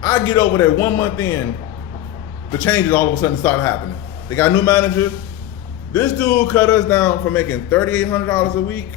I get over there 1 month in, the changes all of a sudden start happening. They got a new manager. This dude cut us down from making $3,800 a week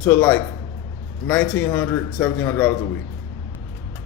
to like $1,900, $1,700 a week.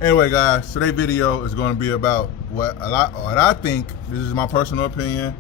Anyway, guys, today's video is going to be about what I think, this is my personal opinion,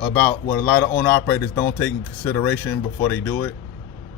about what a lot of owner-operators don't take in consideration before they do it.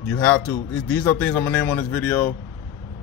You have to, these are things I'm going to name on this video.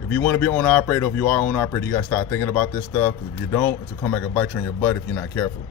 If you want to be an owner-operator, if you are an owner-operator, you got to start thinking about this stuff, because if you don't, it's going to come back and bite you in your butt if you're not careful.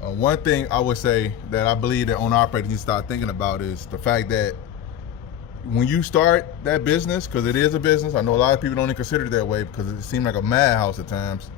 One thing I would say that I believe that owner-operators need to start thinking about is the fact that when you start that business, because it is a business, I know a lot of people don't even consider it that way because it seems like a madhouse at times.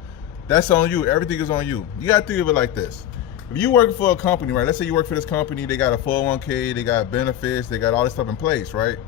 That's on you. Everything is on you. You got to think of it like this. If you work for a company, right? Let's say you work for this company, they got a 401k, they got benefits, they got all this stuff in place, right?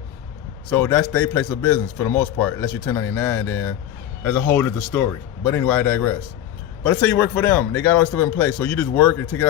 So that's their place of business for the most part. Unless you're 1099, then that's a whole other story. But anyway, I digress. But let's say you work for them, they got all this stuff in place. So you just work, they take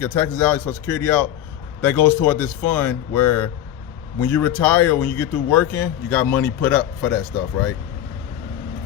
your taxes out, your Social Security out. That goes toward this fund where when you retire, when you get through working, you got money put up for that stuff, right?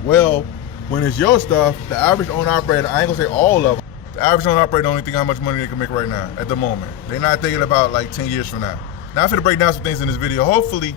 Well, when it's your stuff, the average owner-operator, I ain't gonna say all of them, the average owner-operator don't even think how much money they can make right now, at the moment. They're not thinking about like 10 years from now. Now I'm gonna break down some things in this video. Hopefully,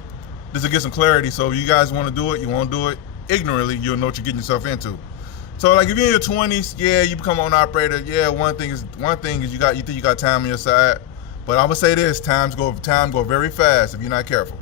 this will get some clarity, so if you guys wanna do it, you won't do it ignorantly, you'll know what you're getting yourself into. So like if you're in your 20s, yeah, you become an owner-operator, yeah, one thing is you think you got time on your side. But I'm gonna say this: time go very fast if you're not careful.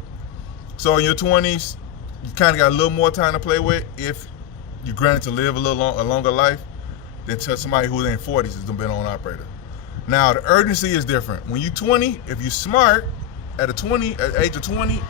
So in your 20s, you kind of got a little more time to play with if you're granted to live a longer life than to somebody who's in 40s has been an owner-operator. Now the urgency is different. When you're 20, if you're smart, at the age of 20,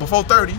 before 30,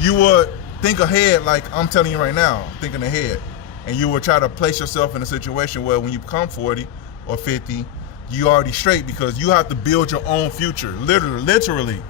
you would think ahead, like I'm telling you right now, thinking ahead, and you would try to place yourself in a situation where when you become 40. Or 50, you already straight because you have to build your own future, literally.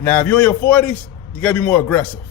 Now, if you're in your 40s, you gotta be more aggressive.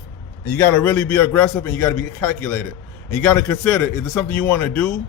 And you gotta really be aggressive, and you gotta be calculated. And you gotta consider, is this something you wanna do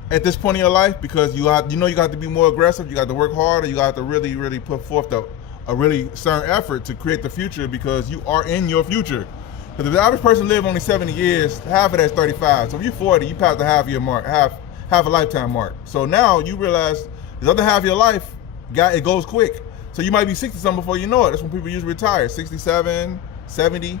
at this point in your life? Because you got to be more aggressive, you got to work harder, you got to really put forth a really certain effort to create the future, because you are in your future. Because if the average person live only 70 years, half of that's 35. So if you're 40, you passed the half of your mark, half a lifetime mark. So now you realize the other half of your life, it goes quick. So you might be 60 something before you know it. That's when people usually retire, 67, 70.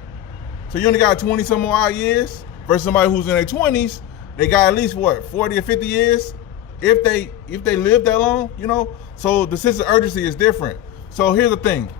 So you only got 20 some more odd years versus somebody who's in their 20s, they got at least what, 40 or 50 years if they live that long, you know? So the sense of urgency is different. So here's the thing.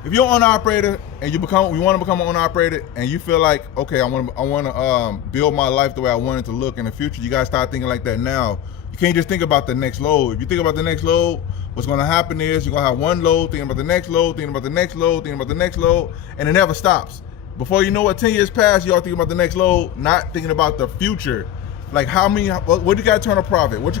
If you're an owner-operator and you want to become an owner-operator and you feel like, okay, I want to build my life the way I want it to look in the future, you got to start thinking like that now. You can't just think about the next load. If you think about the next load, what's going to happen is you're going to have one load, thinking about the next load, thinking about the next load, thinking about the next load, and it never stops. Before you know it, 10 years pass, you all thinking about the next load, not thinking about the future. Like what you got to turn a profit? What you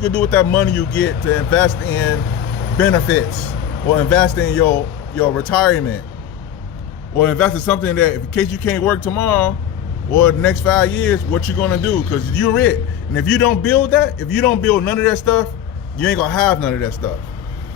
going to do with that money you get to invest in benefits or invest in your retirement, or invest in something that in case you can't work tomorrow or the next 5 years, what you gonna do? Because you're it. And if you don't build that, if you don't build none of that stuff, you ain't gonna have none of that stuff.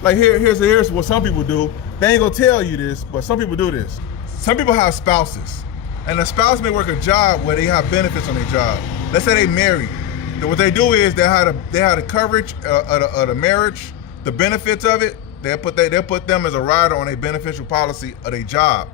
Like here's what some people do. They ain't gonna tell you this, but some people do this. Some people have spouses, and the spouse may work a job where they have benefits on their job. Let's say they married. Then what they do is they had a coverage of the marriage, the benefits of it. They'll put them as a rider on a beneficial policy of their job.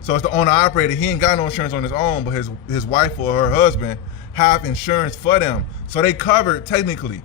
So it's the owner-operator. He ain't got no insurance on his own, but his wife or her husband have insurance for them. So they covered technically.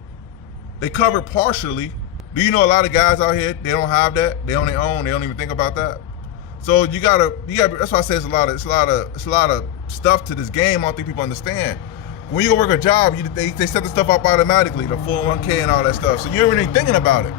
They covered partially. Do you know a lot of guys out here, they don't have that? They on their own. They don't even think about that. So you gotta. That's why I say it's a lot of stuff to this game. I don't think people understand. When you go work a job, they set the stuff up automatically, the 401k and all that stuff. So you ain't really thinking about it.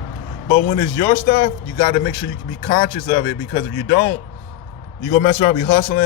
But when it's your stuff, you got to make sure you can be conscious of it, because if you don't, you go mess around, be hustling.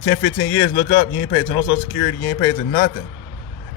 10, 15 years, look up, you ain't paid to no Social Security, you ain't paid to nothing.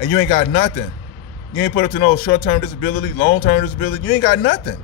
And you ain't got nothing. You ain't put up to no short-term disability, long-term disability, you ain't got nothing.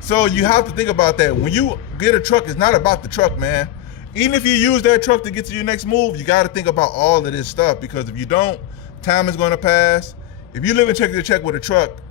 So you have to think about that. When you get a truck, it's not about the truck, man. Even if you use that truck to get to your next move, you got to think about all of this stuff, because if you don't, time is going to pass. If you live in check to check with a truck,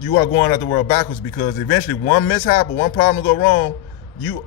you are going out the world backwards, because eventually one mishap or one problem go wrong, you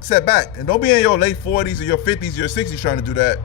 set back. And don't be in your late 40s or your 50s or your 60s trying to do that.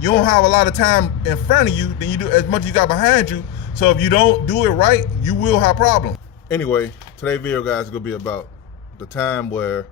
You don't have a lot of time in front of you than you do as much as you got behind you. So if you don't do it right, you will have problems. Anyway, today's video, guys, is gonna be about the time where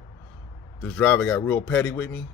this driver got real petty with me.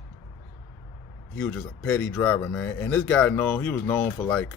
He was just a petty driver, man. And this guy he was known for, like,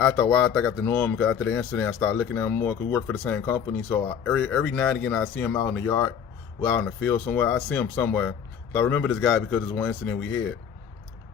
after a while, I got to know him, because after the incident, I started looking at him more, because we work for the same company. So every now and again, I see him out in the yard, or out in the field somewhere. I see him somewhere. So I remember this guy because of this one incident we had.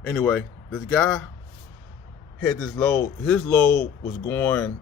Anyway, this guy had this load. His load was going,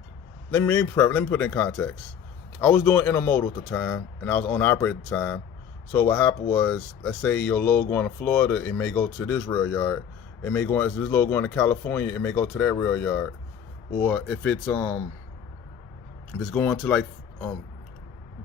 let me put it in context. I was doing intermodal at the time, and I was on operator at the time. So what happened was, let's say your load going to Florida, it may go to this rail yard. It may go, if this load going to California, it may go to that rail yard. Or if it's going to, like,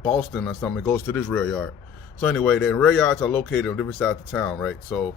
Boston or something, it goes to this rail yard. So anyway, the rail yards are located on different sides of town, right? So,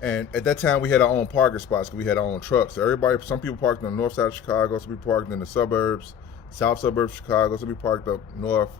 and at that time we had our own parking spots, because we had our own trucks. So some people parked on the north side of Chicago, some people parked in the suburbs, south suburbs of Chicago, some people parked up north,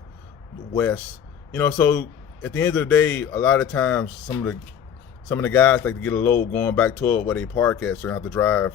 west. You know, so at the end of the day, a lot of times some of the guys like to get a load going back toward where they park at, so they have to drive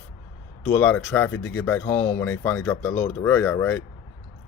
through a lot of traffic to get back home when they finally drop that load at the rail yard, right?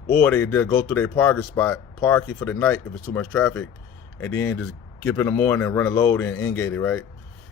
Or they go through their parking spot, park it for the night if it's too much traffic, and then just get up in the morning and run a load and engage it, right?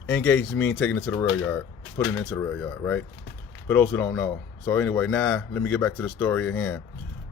Engage means taking it to the rail yard, putting it into the rail yard, right? For those who don't know. So anyway, now let me get back to the story at hand.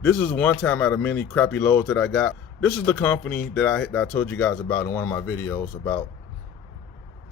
This is one time out of many crappy loads that I got. This is the company that I told you guys about in one of my videos, about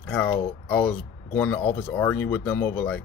how I was going to the office arguing with them over like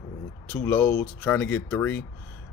2 loads, trying to get 3.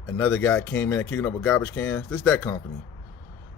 Another guy came in and kicking up with garbage cans. This is that company.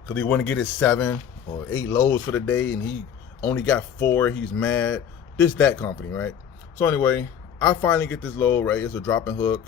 Because he wanted to get his 7 or 8 loads for the day, and he only got 4. He's mad. This is that company, right? So anyway, I finally get this load, right? It's a drop and hook,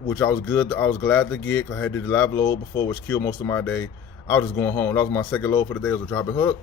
which I was glad to get, because I had to do the live load before, which killed most of my day. I was just going home. That was my second load for the day. It was a drop and hook.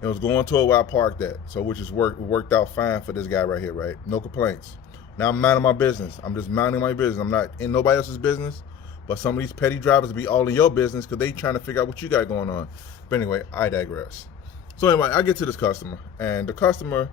It was going to where I parked at. So which is worked out fine for this guy right here, right? No complaints. Now I'm minding my business. I'm just minding my business. I'm not in nobody else's business. But some of these petty drivers be all in your business, because they trying to figure out what you got going on. But anyway, I digress. So anyway, I get to this customer, and the customer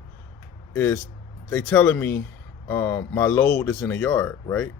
they telling me my load is in the yard, right?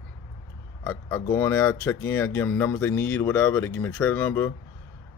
I go in there, I check in, I give them numbers they need or whatever. They give me a trailer number,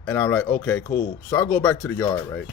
and I'm like, okay, cool. So I go back to the yard, right?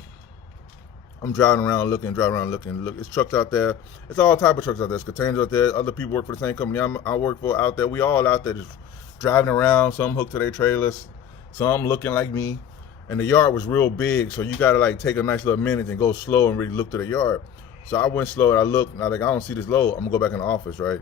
I'm driving around looking. Look, it's trucks out there. It's all type of trucks out there. It's containers out there. Other people work for the same company I work for out there. We all out there just driving around. Some hooked to their trailers, some looking like me. And the yard was real big, so you gotta like take a nice little minute and go slow and really look to the yard. So I went slow and I looked, and I was like, I don't see this load. I'm gonna go back in the office, right?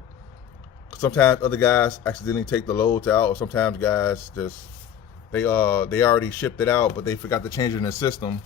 Sometimes other guys accidentally take the loads out, or sometimes guys just they already shipped it out, but they forgot to change it in the system,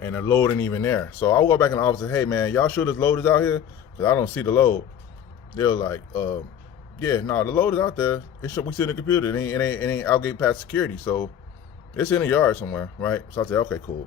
and the load ain't even there. So I go back in the office and say, hey man, y'all sure this load is out here? Because I don't see the load. They're like, yeah, no, the load is out there. We see it in the computer. It ain't outgate past security, so it's in the yard somewhere, right? So I said, okay, cool.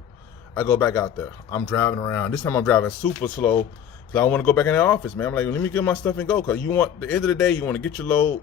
I go back out there. I'm driving around. This time I'm driving super slow, because I want to go back in the office, man. I'm like, let me get my stuff and go, because at the end of the day, you want to get your load,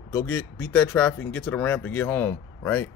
beat that traffic and get to the ramp and get home, right?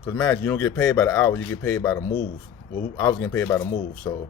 Because imagine, you don't get paid by the hour, you get paid by the move. Well, I was getting paid by the move, so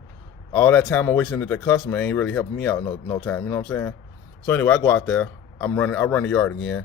all that time I'm wasting at the customer ain't really helping me out no time, you know what I'm saying? So anyway, I go out there. I run the yard again.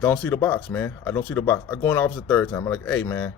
Don't see the box, man. I don't see the box. I go in the office the third time. I'm like, hey, man,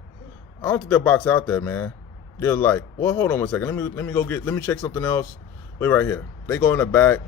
I don't think that box out there, man. They're like, well, hold on one second. Let me check something else. Wait right here. They go in the back,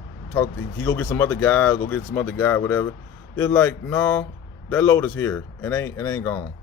he go get some other guy, whatever. They're like, no, that load is here. It ain't gone.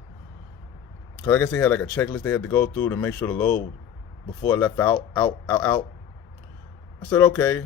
Cause I guess they had like a checklist they had to go through to make sure the load before it left out. I said, okay.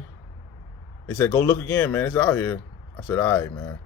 They said, go look again, man. It's out here. I said, all right, man.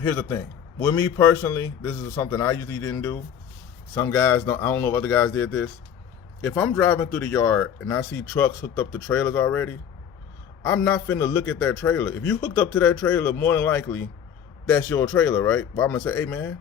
Here's the thing. With me personally, this is something I usually didn't do. Some guys don't. I don't know if other guys did this. If I'm driving through the yard and I see trucks hooked up to trailers already, I'm not finna look at that trailer. If you hooked up to that trailer, more than likely, that's your trailer, right? But I'm gonna say, hey, man,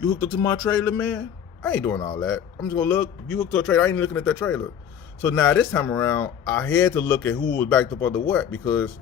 you hooked up to my trailer, man? I ain't doing all that. I'm just gonna look. You hooked to a trailer, I ain't looking at that trailer. So now this time around, I had to look at who was backed up on the what, because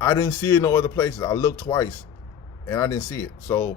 I didn't see it no other places. I looked twice and I didn't see it. So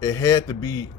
it had to be,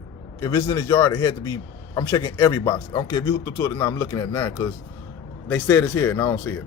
if it's in his yard, it had to be, I'm checking every box. I don't care if you hooked up to it or not, I'm looking at it now because they said it's here and I don't see it.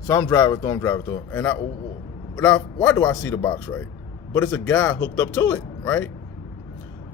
So I'm driving through, and why do I see the box, right? But it's a guy hooked up to it, right?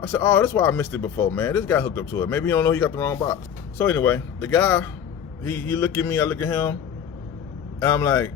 I said, oh, that's why I missed it before, man. This guy hooked up to it. Maybe he don't know he got the wrong box. So anyway, the guy, he look at me, I look at him, and I'm like,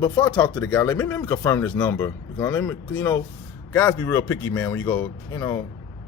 before I talk to the guy, like, maybe let me confirm this number. Because, guys be real picky, man, when you go,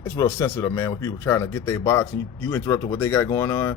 it's real sensitive, man, when people trying to get their box and you interrupted what they got going on.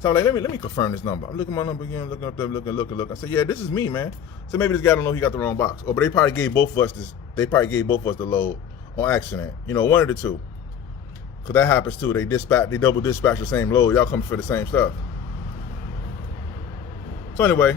So I'm like, let me confirm this number. I'm looking at my number again, looking up there, looking. I said, yeah, this is me, man. So maybe this guy don't know he got the wrong box. But they probably gave both of us the load on accident. One of the two. Because that happens too. They double dispatch the same load. Y'all come for the same stuff. So anyway,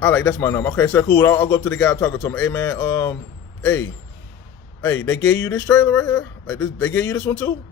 that's my number. Okay, so cool. I'll go up to the guy talking to him. Hey, man, hey, they gave you this trailer right here? Like this, they gave you this one too?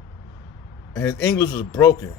And his English was broken.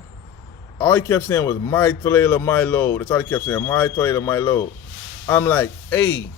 All he kept saying was, my trailer, my load. That's all he kept saying, my trailer, my load. I'm like, hey.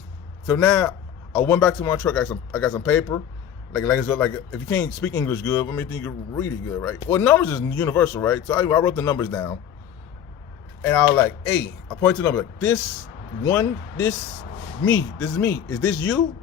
So now I went back to my truck. I got some paper. Like if you can't speak English good, what makes you can read it good, right? Well, numbers is universal, right? So I wrote the numbers down. And I was like, hey, I pointed to the number, like, this is me. Is this you?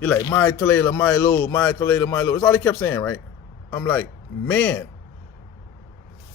You're like, my trailer, my load, my trailer, my load. That's all he kept saying, right? I'm like, man,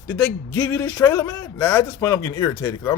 did they give you this trailer, man? Now at this point I'm getting irritated because I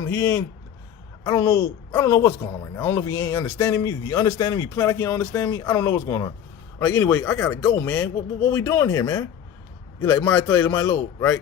don't know what's going on right now. I don't know if he ain't understanding me. If he understanding me, playing like he don't understand me. I don't know what's going on. I'm like, anyway, I gotta go, man. What we doing here, man? You're like, my trailer, my load, right?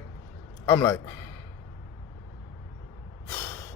I'm like,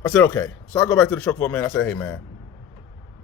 I said, okay. So I go back to the truck for a minute. I said, hey, man,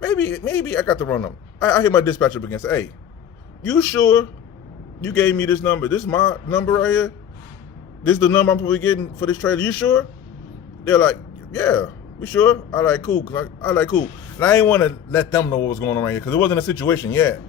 maybe I got the wrong number. I hit my dispatcher up again. Say, hey, you sure you gave me this number? This is my number right here? This is the number I'm probably getting for this trailer. You sure? They're like, yeah, we sure. I like, cool. I like, cool. And I didn't want to let them know what was going on right here because it wasn't a situation yet.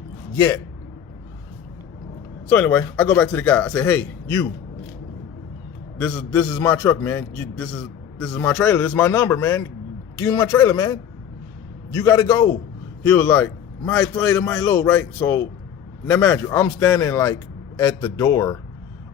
So anyway, I go back to the guy. I say, hey, you. This is my truck, man. This is my trailer. This is my number, man. Give me my trailer, man. You got to go. He was like, my trailer, my load, right? So, now mind you, I'm standing like at the door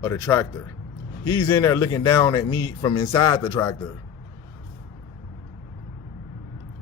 of the tractor. He's in there looking down at me from inside the tractor.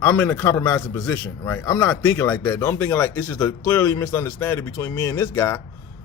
I'm in a compromising position, right? I'm not thinking like that. I'm thinking like it's just a clearly misunderstanding between me and this guy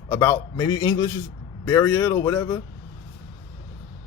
about maybe English is barrier or whatever.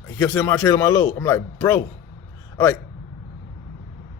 He kept saying my trailer, my load. I'm like, bro,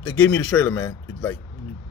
they gave me the trailer, man. It's like,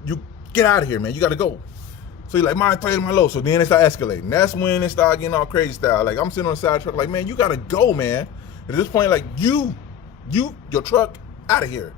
you get out of here, man. You got to go. So he's like, my trailer, my load. So then it started escalating. That's when it started getting all crazy style. Like, I'm sitting on the side of the truck, like, man, you got to go, man. At this point, like, your truck, out of here.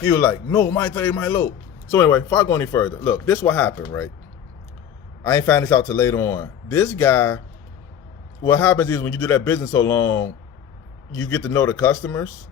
He was like, no, my trailer, my load. So anyway, before I go any further, look, this is what happened, right? I ain't found this out till later on. This guy, what happens is when you do that business so long, you get to know the customers.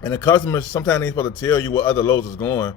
And the customers, sometimes they ain't supposed to tell you what other loads is going,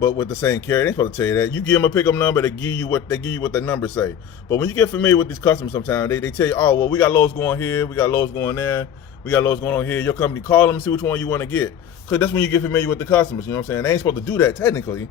but with the same carrier, they ain't supposed to tell you that. You give them a pickup number, they give you what the numbers say. But when you get familiar with these customers sometimes, they tell you, oh, well, we got loads going here, we got loads going there, we got loads going on here. Your company, call them and see which one you want to get. Because that's when you get familiar with the customers, you know what I'm saying? They ain't supposed to do that technically,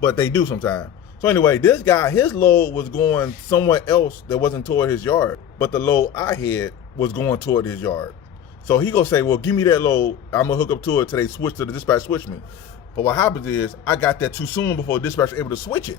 but they do sometimes. So anyway, this guy, his load was going somewhere else that wasn't toward his yard, but the load I had was going toward his yard. So he gonna say, well, give me that load. I'm gonna hook up to it till they switch to the dispatch switch me. But what happens is I got that too soon before the dispatcher able to switch it.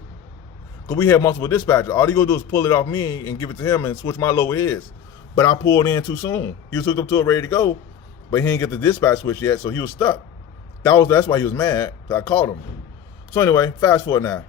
Because we had multiple dispatchers. All he gonna do is pull it off me and give it to him and switch my load with his. But I pulled in too soon. He was hooked up to it ready to go, but he didn't get the dispatch switch yet, so he was stuck. That's why he was mad, that I called him. So anyway, fast forward now.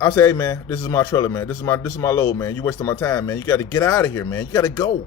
I say, hey man, this is my trailer, man. This is my load, man. You wasting my time, man. You gotta get out of here, man. You gotta go.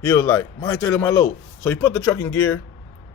He was like, my trailer, my load. So he put the truck in gear,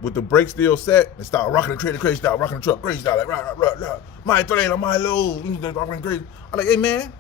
with the brake still set, and start rocking the trailer crazy style, rocking the truck crazy style, like rah, my trailer, my load, rocking crazy. I'm like, hey man,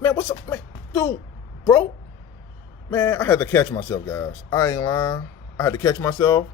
what's up, man, dude, bro, man, I had to catch myself, guys. I ain't lying. I had to catch myself.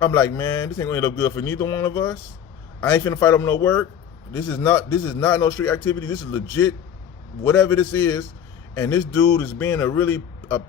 I'm like, man, this ain't gonna end up good for neither one of us. I ain't finna fight up no work. This is not no street activity. This is legit, whatever this is. And this dude is being a really a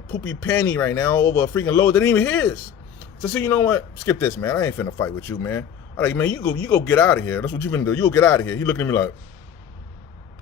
poopy panty right now over a freaking load that ain't even his. So see, you know what? Skip this, man. I ain't finna fight with you, man. I'm like, man, you go get out of here. That's what you finna do. You go get out of here. He looking at me like,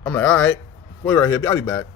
I'm like, all right, wait right here. I'll be back.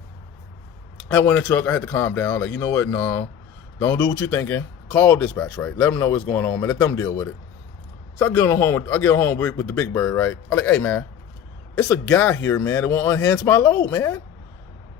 I went in the truck. I had to calm down. Like, you know what? No, don't do what you're thinking. Call dispatch, right? Let them know what's going on, man. Let them deal with it. So I get home with the big bird, right? I'm like, hey, man, it's a guy here, man, that won't unhands my load, man.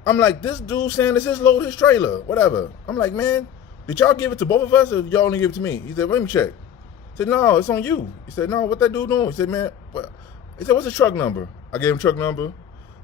I'm like, this dude saying it's his load, his trailer, whatever. I'm like, man, did y'all give it to both of us or y'all only give it to me? He said, let me check. I said, no, it's on you. He said, no, what that dude doing? He said, man, what? He said, what's his truck number? I gave him truck number.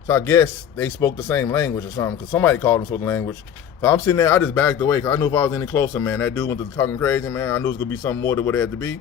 So I guess they spoke the same language or something because somebody called him spoke the language. So I'm sitting there, I just backed away because I knew if I was any closer, man, that dude went to talking crazy, man. I knew it was going to be something more than what it had to be.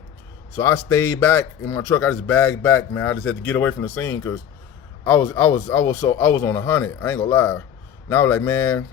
So I stayed back in my truck. I just bagged back, man. I just had to get away from the scene because I was on 100. I ain't gonna lie. Now I was like, man,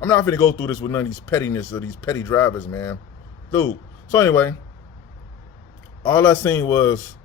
I'm not finna go through this with none of these pettiness or these petty drivers, man. Dude. So anyway, all I seen was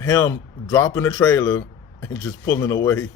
him dropping the trailer and just pulling away.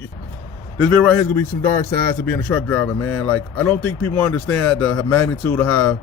This video right here is gonna be some dark sides to being a truck driver, man. Like, I don't think people understand the magnitude of how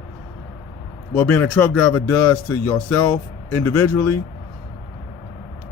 what being a truck driver does to yourself individually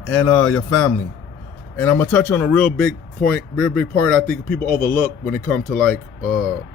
and your family. And I'm gonna touch on a real big part I think people overlook when it comes to like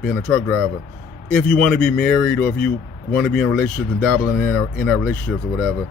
being a truck driver. If you want to be married or if you want to be in relationships and dabbling in our relationships or whatever,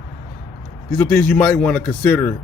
these are things you might want to consider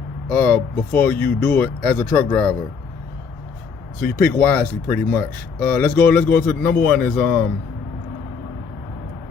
before you do it as a truck driver. So you pick wisely, pretty much. Let's go to number one is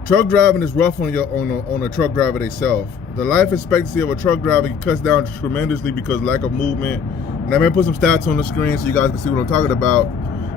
truck driving is rough on a truck driver themselves. The life expectancy of a truck driver cuts down tremendously because of lack of movement. And I'm gonna put some stats on the screen so you guys can see what I'm talking about.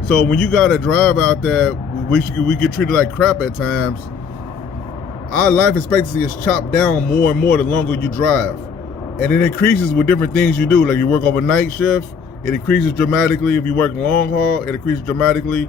So when you got a drive out there, we get treated like crap at times. Our life expectancy is chopped down more and more the longer you drive. And it increases with different things you do. Like you work overnight shift, it increases dramatically. If you work long haul, it increases dramatically.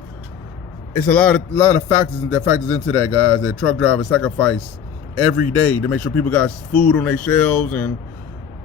It's a lot of factors that factors into that, guys, that truck drivers sacrifice every day to make sure people got food on their shelves and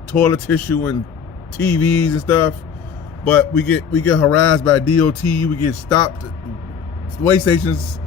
toilet tissue and TVs and stuff. But we get harassed by DOT, we get stopped at way stations,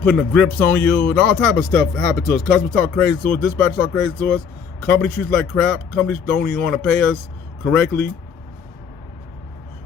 putting the grips on you, and all type of stuff happen to us. Customers talk crazy to us, dispatchers talk crazy to us, company treats like crap, companies don't even want to pay us correctly.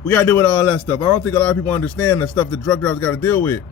We gotta deal with all that stuff. I don't think a lot of people understand the stuff that truck drivers gotta deal with.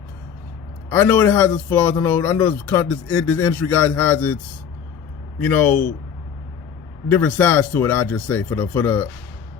I know it has its flaws. I know this industry, guys, has its, you know, different sides to it. I just say for the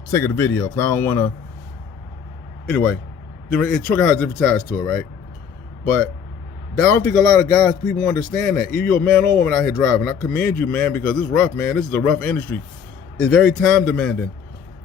sake of the video, because I don't want to. Anyway, truck has different sides to it, right? But I don't think a lot of people understand that. If you're a man or woman out here driving, I commend you, man, because it's rough, man. This is a rough industry. It's very time demanding.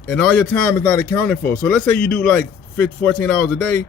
And all your time is not accounted for. So let's say you do like 14 hours a day.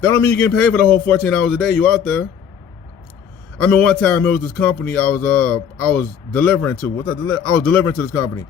That don't mean you're getting paid for the whole 14 hours a day you out there. I mean, one time it was this company I was delivering to. I was delivering to this company,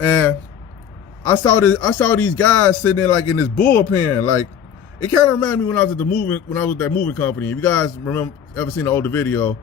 and I saw these guys sitting there like in this bullpen. Like, it kind of reminded me when I was at that moving company. If you guys ever seen the older video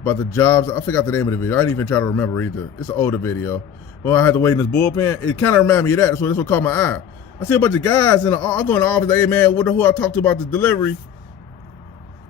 about the jobs, I forgot the name of the video. I didn't even try to remember either. It's an older video. When I had to wait in this bullpen, it kind of reminded me of that. So that's what caught my eye. I see a bunch of guys, and I go in the office like, hey man, who I talked to about this delivery,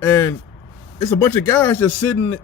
and it's a bunch of guys just sitting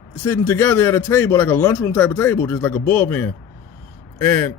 together at a table, like a lunchroom type of table, just like a bullpen. And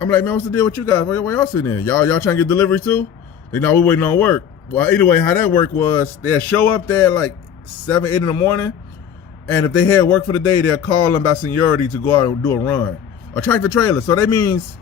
I'm like, man, what's the deal with you guys? Why y'all sitting there? Y'all trying to get deliveries too? They know we're waiting on work. Well, either way, how that worked was they'd show up there like 7, 8 in the morning, and if they had work for the day, they'll call them by seniority to go out and do a run. Or tractor trailer. So that means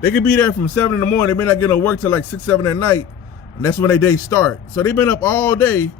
they could be there from 7 in the morning. They may not get to work till like 6, 7 at night. And that's when their day start. So they've been up all day.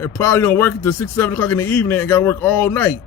And probably don't work until 6, 7 o'clock in the evening and got to work all night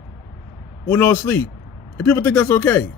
with no sleep. And people think that's okay.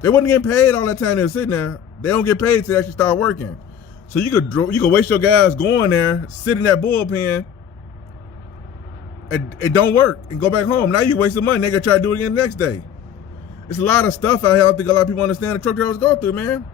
They wasn't getting paid all that time they were sitting there. They don't get paid till they actually start working. So you could waste your gas going there, sit in that bullpen, it don't work and go back home. Now you wasting money. They gotta try to do it again the next day. It's a lot of stuff out here. I don't think a lot of people understand the truck drivers go through, man.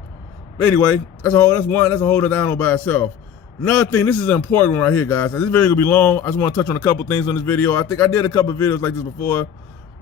But anyway, that's a whole other animal by itself. Another thing, this is an important one right here, guys. Now, this video gonna be long. I just want to touch on a couple things on this video. I think I did a couple videos like this before.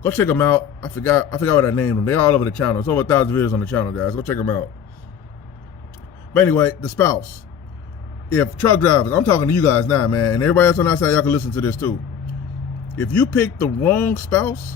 Go check them out. I forgot what I named them. They're all over the channel. It's over 1,000 videos on the channel, guys. Go check them out. But anyway, the spouse. If truck drivers, I'm talking to you guys now, man, and everybody else on that side, y'all can listen to this too. If you pick the wrong spouse,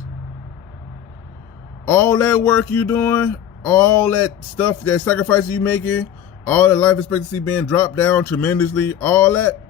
all that work you doing, all that stuff, that sacrifices you making, all the life expectancy being dropped down tremendously, all that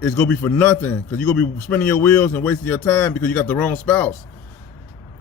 is gonna be for nothing, because you're gonna be spinning your wheels and wasting your time because you got the wrong spouse.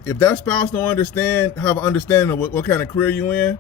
If that spouse don't have an understanding of what kind of career you in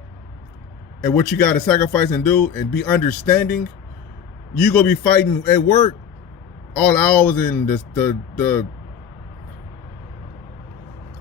and what you gotta sacrifice and do and be understanding, you gonna be fighting at work all hours and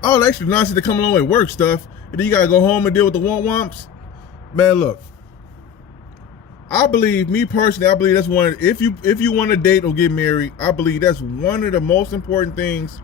all the extra nonsense that come along with work stuff, and then you gotta go home and deal with the womps. Man, look, I believe, me personally, I believe that's one. If you want to date or get married, I believe that's one of the most important things.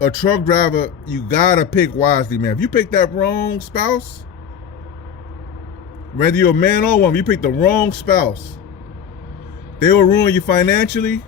A truck driver, you gotta pick wisely, man. If you pick that wrong spouse, whether you're a man or woman, you pick the wrong spouse, they will ruin you financially.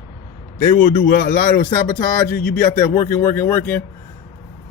They will do a lot of sabotage you. You be out there working.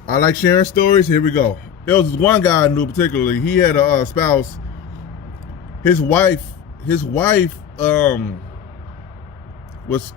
I like sharing stories. Here we go. There was this one guy I knew particularly. He had a spouse. His wife was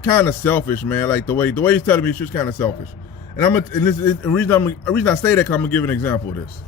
kind of selfish, man. Like the way he's telling me, she was kind of selfish. And the reason I say that, 'cause I'm gonna give an example of this.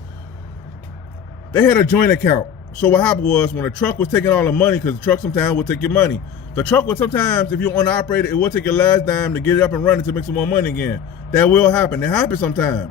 They had a joint account. So what happened was, when the truck was taking all the money, because the truck sometimes will take your money. The truck would sometimes, if you're on the operator, it will take your last dime to get it up and running to make some more money again. That will happen. It happens sometimes.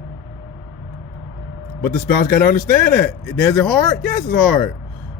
But the spouse got to understand that. Is it hard? Yes, it's hard.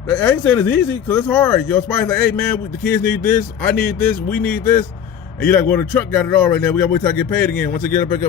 I ain't saying it's easy, because it's hard. Your spouse is like, hey man, the kids need this, I need this, we need this. And you're like, well, the truck got it all right now. We got to wait till I get paid again. Once I get it back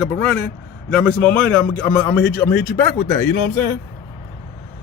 up and running, I make some more money. I'm gonna hit you back with that. You know what I'm saying?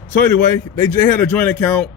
So anyway, they had a joint account.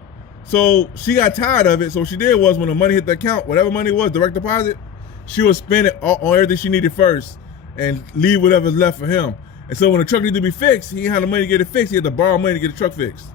So she got tired of it. So what she did was, when the money hit the account, whatever money was, direct deposit, she would spend it on everything she needed first and leave whatever's left for him. And so when the truck needed to be fixed, he had the money to get it fixed. He had to borrow money to get the truck fixed.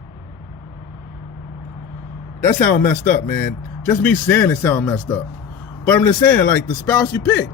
That sound messed up, man. Just me saying it sound messed up. But I'm just saying, like, the spouse you pick,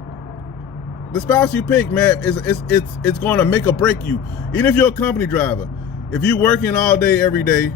man, it's going to make or break you. Even if you're a company driver, if you're working all day, every day,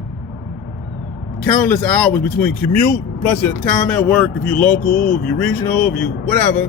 countless hours between commute plus your time at work, if you're local, if you're regional, if you whatever,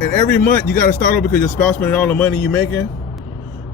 and every month you got to start over because your spouse spending all the money you're making,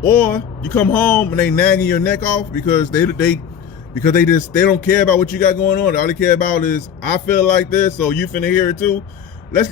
or you come home and they nagging your neck off because they don't care about what you got going on. All they care about is, I feel like this, so you finna hear it too. Let's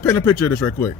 paint a picture of this right quick.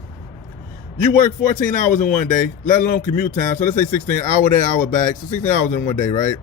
You work 14 hours in one day, let alone commute time. So let's say 16 hour there, hour back. So 16 hours in one day, right?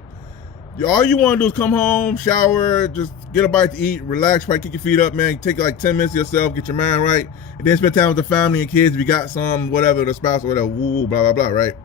All you want to do is come home, shower, just get a bite to eat, relax, probably kick your feet up, man. Take like 10 minutes to yourself, get your mind right, and then spend time with the family and kids if you got some, whatever, the spouse or whatever, woo, blah, blah, blah, right?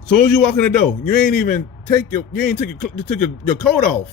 As soon as you walk in the door, you ain't took your coat off.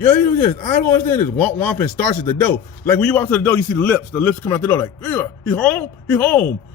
I don't understand this. Womp and starts at the door. Like when you walk to the door, you see the lips coming out the door, like, yeah, he's home,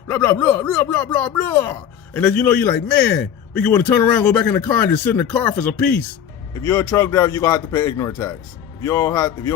blah, blah, blah, blah, blah, blah, blah. And as you know, you're like, man, we can want to turn around, go back in the car and just sit in the car for some peace. If you're a truck driver, you're gonna have to pay ignorant tax. If you don't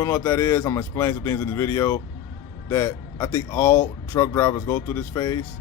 know what that is, I'm gonna explain some things in this video that I think all truck drivers go through this phase.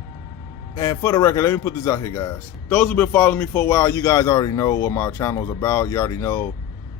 And for the record, let me put this out here, guys. Those who've been following me for a while, you guys already know what my channel is about. You already know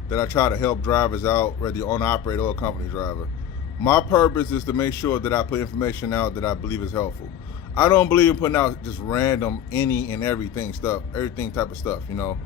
that I try to help drivers out, whether you're owner operator or a company driver. My purpose is to make sure that I put information out that I believe is helpful. I don't believe in putting out just random any and everything type of stuff, you know.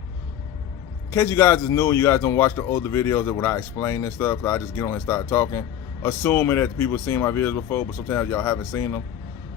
In case you guys is new and you guys don't watch the older videos that when I explain this stuff, I just get on and start talking, assuming that the people have seen my videos before, but sometimes y'all haven't seen them.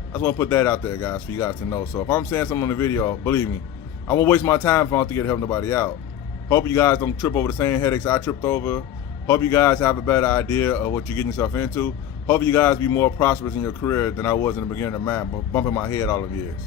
I just want to put that out there, guys, for you guys to know. So if I'm saying something on the video, believe me, I won't waste my time if I don't think it'll help nobody out. Hope you guys don't trip over the same headaches I tripped over. Hope you guys have a better idea of what you're getting yourself into. Hope you guys be more prosperous in your career than I was in the beginning of mine, bumping my head all of years.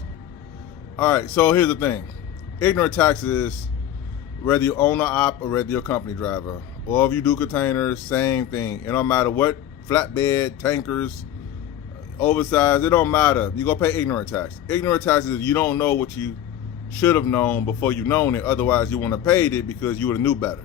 All right, so here's the thing. Ignorant tax is whether you're owner op or whether you're a company driver. Or if you do containers, same thing. It don't matter what flatbed, tankers, oversized, it don't matter. You go pay ignorant tax. Ignorant tax is you don't know what you should have known before you known it. Otherwise, you wouldn't have paid it because you would have knew better.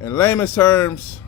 In layman's terms,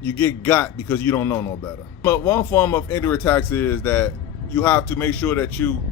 you get got because you don't know no better. But one form of indirect tax is that you have to make sure that you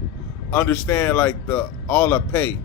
understand like all the pay.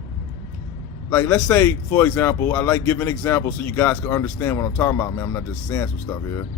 Like, let's say, for example, I like giving examples so you guys can understand what I'm talking about, man. I'm not just saying some stuff here.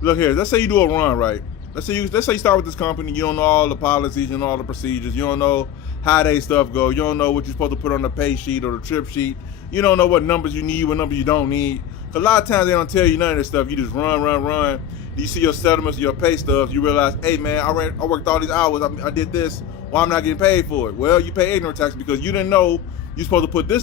Look here, let's say you do a run, right? Let's say you start with this company, you don't know all the policies, you don't know all the procedures, you don't know how they stuff go, you don't know what you're supposed to put on the pay sheet or the trip sheet, you don't know what numbers you need, what numbers you don't need. Cause a lot of times they don't tell you none of this stuff. You just run. You see your settlements, your pay stubs, you realize, hey man, I worked all these hours, I did this, why I'm not getting paid for it? Well, you pay ignorant tax because you didn't know you're supposed to put this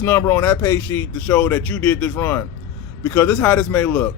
number on that pay sheet to show that you did this run. Because this is how this may look.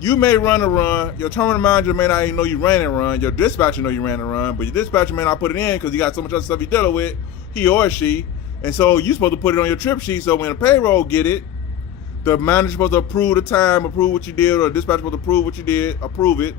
You may run a run, your terminal manager may not even know you ran a run, your dispatcher know you ran a run, but your dispatcher may not put it in because you got so much other stuff you're dealing with, he or she, and so you're supposed to put it on your trip sheet so when the payroll get it, the manager's supposed to approve the time, approve what you did, or the dispatcher supposed to approve what you did, approve it,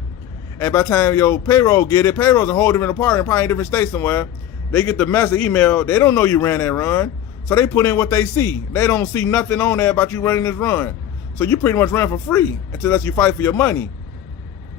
and by the time your payroll get it, payroll's a whole different department, probably in a different state somewhere, they get the message email, they don't know you ran that run, so they put in what they see. They don't see nothing on there about you running this run. So you pretty much ran for free until you fight for your money.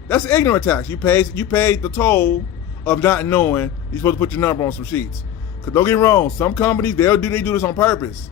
That's ignorant tax. You paid the toll of not knowing you're supposed to put your number on some sheets. Cause don't get me wrong, some companies they do this on purpose.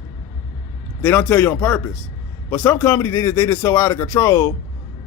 They don't tell you on purpose. But some companies they just so out of control,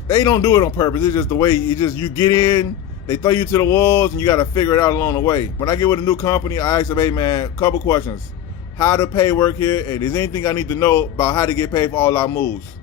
they don't do it on purpose. It's just the way you get in, they throw you to the wolves and you gotta figure it out along the way. When I get with a new company, I ask them, hey man, couple questions. How to pay work here, and is anything I need to know about how to get paid for all our moves?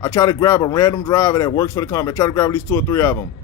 I try to grab a random driver that works for the company. I try to grab at least 2 or 3 of them.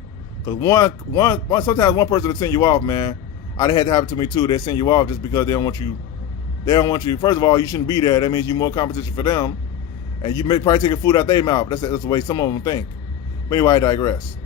Because sometimes one person will send you off, man. I had to happen to me too. They send you off just because they don't want you. First of all, you shouldn't be there. That means you're more competition for them. And you may probably take a food out their mouth. That's the way some of them think. But anyway, I digress.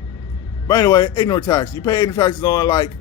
But anyway, ignorant tax. You pay ignorant taxes on like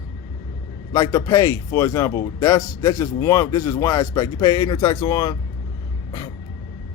the pay, for example. That's just one aspect. You pay ignorant tax on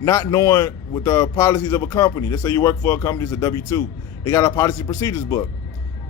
not knowing what the policies of a company. Let's say you work for a company that's a W-2. They got a policy procedures book.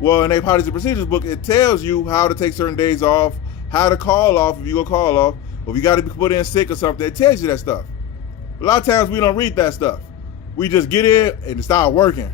Well, in their policy procedures book, it tells you how to take certain days off, how to call off if you go call off, or if you got to be put in sick or something. It tells you that stuff. A lot of times we don't read that stuff. We just get in and start working.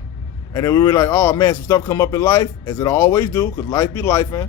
And then we were like, oh man, some stuff come up in life, as it always do, because life be lifing.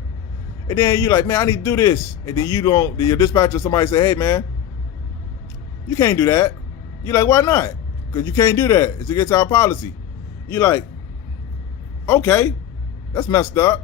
And then you're like, man, I need to do this. And then your dispatcher, somebody say, hey man, you can't do that. You're like, why not? Because you can't do that. It's against our policy. You're like, okay, that's messed up.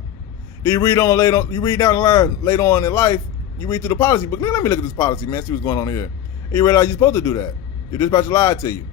Then you read down the line later on in life, you read through the policy book. Let me look at this policy, man, see what's going on here. And you realize you're supposed to do that. Your dispatcher lied to you.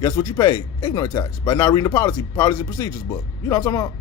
Guess what you paid? Ignorant tax by not reading the policy and procedures book. You know what I'm talking about?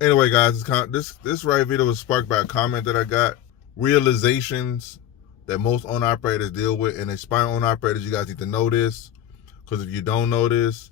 Anyway, guys, this right video was sparked by a comment that I got. Realizations that most owner-operators deal with, and aspiring owner-operators, you guys need to know this, because if you don't know this,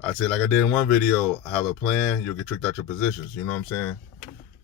I said, like I did in one video, have a plan, you'll get tricked out your positions, you know what I'm saying?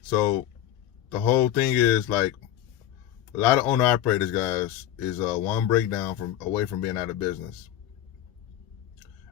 So the whole thing is, like, a lot of owner-operators, guys, is one breakdown away from being out of business.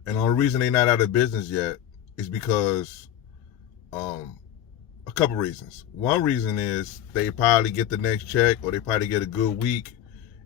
And the only reason they're not out of business yet is because a couple reasons. One reason is they probably get the next check, or they probably get a good week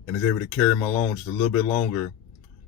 and is able to carry them along just a little bit longer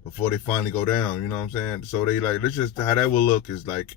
before they finally go down, you know what I'm saying? So they like, let's just, how that will look is like,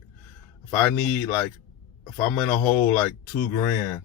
if I'm in a hole like $2,000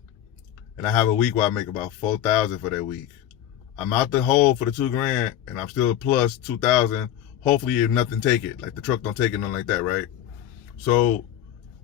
and I have a week where I make about $4,000 for that week, I'm out the hole for the $2,000 and I'm still plus $2,000. Hopefully if nothing take it, like the truck don't take it, nothing like that, right? So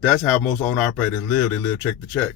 that's how most owner operators live. They live check to check.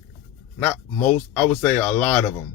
Not most, I would say a lot of them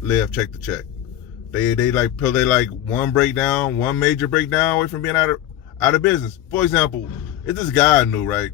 live check to check. They like one major breakdown away from being out of business. For example, if this guy I knew, right?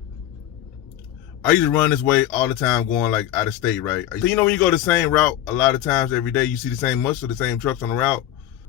I used to run this way all the time, going like out of state, right? So you know when you go the same route, a lot of times every day you see the same most of the same trucks on the route.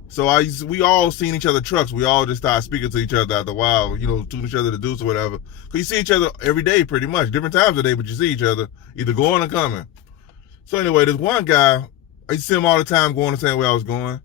So we all seen each other trucks. We all just started speaking to each other after a while, you know, tuning each other to deuce or whatever. Cause you see each other every day pretty much, different times of the day, but you see each other either going or coming. So anyway, there's one guy, I used to see him all the time going the same way I was going.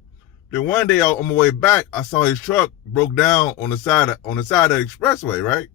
Then one day on my way back, I saw his truck broke down on the side of the expressway, right?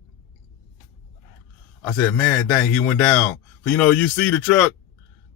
I said, man, dang, he went down. So, you see the truck,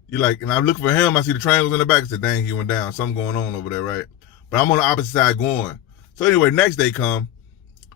you like, and I look for him, I see the triangles in the back. I said, dang, he went down. Something going on over there, right? But I'm on the opposite side going. So anyway, next day come,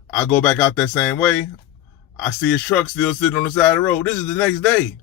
I go back out that same way. I see his truck still sitting on the side of the road. This is the next day.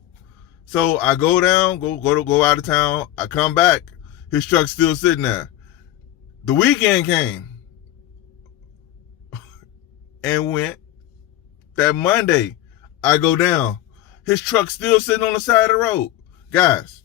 So I go down, go out of town. I come back, his truck's still sitting there. The weekend came and went. That Monday, I go down. His truck's still sitting on the side of the road. Guys,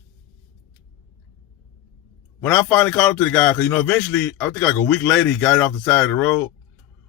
when I finally called up to the guy, because, eventually, I think like a week later, he got it off the side of the road.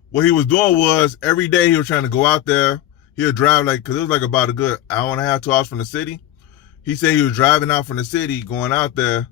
What he was doing was, every day he was trying to go out there. He would drive, because it was like about a good hour and a half, 2 hours from the city. He said he was driving out from the city, going out there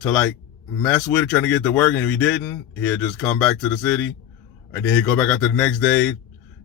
to, mess with it, trying to get to work. And if he didn't, he'd just come back to the city. And then he'd go back out there the next day.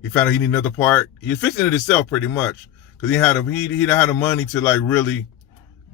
He found out he needed another part. He was fixing it himself pretty much. Because he didn't have the money to, really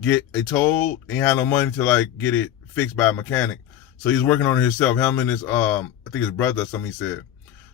get it towed. He had no money to, get it fixed by a mechanic. So he's working on it himself. Him and his, I think his brother or something he said.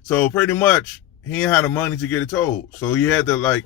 So pretty much, he ain't had the money to get it towed. So he had to, let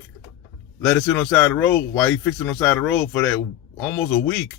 it sit on the side of the road while he fixed it on the side of the road for that almost a week.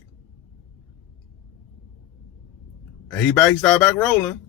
And he started back rolling.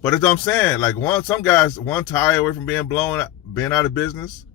But as I'm saying, some guys, one tire away from being out of business.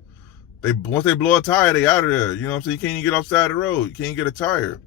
Once they blow a tire, they out of there. You know what I'm saying? You can't even get off the side of the road. You can't get a tire.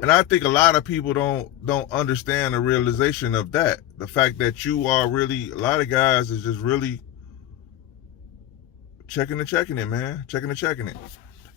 And I think a lot of people don't understand the realization of that. The fact that a lot of guys is just really checking it, man. Checking it.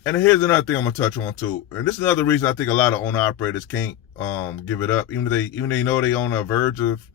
And here's another thing I'm gonna touch on too. And this is another reason I think a lot of owner operators can't give it up, even they know they on the verge of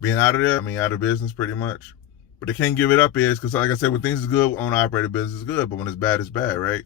being out of there. I mean, out of business pretty much. But they can't give it up is because, like I said, when things is good, owner operator business is good. But when it's bad, it's bad, right?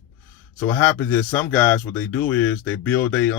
So what happens is some guys, what they do is they build they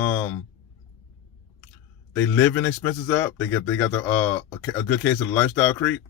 living expenses up. They got a good case of the lifestyle creep.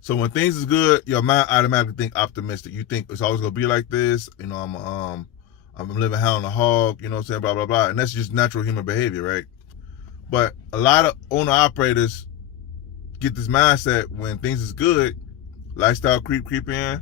So when things is good, your mind automatically think optimistic. You think it's always gonna be like this. I'm living high on the hog. You know what I'm saying? Blah blah blah. And that's just natural human behavior, right? But a lot of owner operators get this mindset when things is good, lifestyle creep in,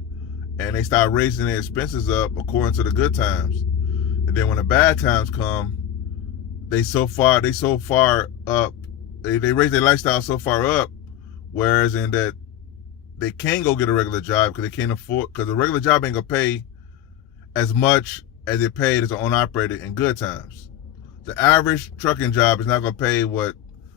and they start raising their expenses up according to the good times. And then when the bad times come, they so far up, they raise their lifestyle so far up, whereas in that they can't go get a regular job because they can't afford, because a regular job ain't gonna pay as much as it paid as an owner operator in good times. The average trucking job is not gonna pay what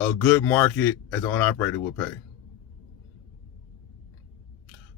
a good market as an owner operator would pay.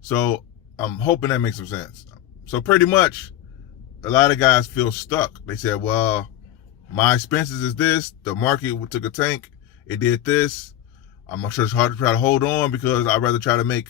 So I'm hoping that makes some sense. So pretty much, a lot of guys feel stuck. They said, well, my expenses is this, the market took a tank, it did this. I'm sure it's hard to try to hold on because I'd rather try to make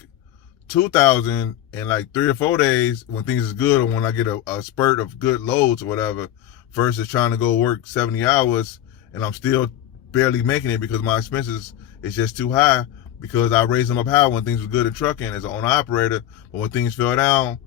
$2,000 in 3 or 4 days when things is good, or when I get a spurt of good loads or whatever, versus trying to go work 70 hours and I'm still barely making it because my expenses is just too high, because I raised them up high when things were good in trucking as an owner operator, but when things fell down,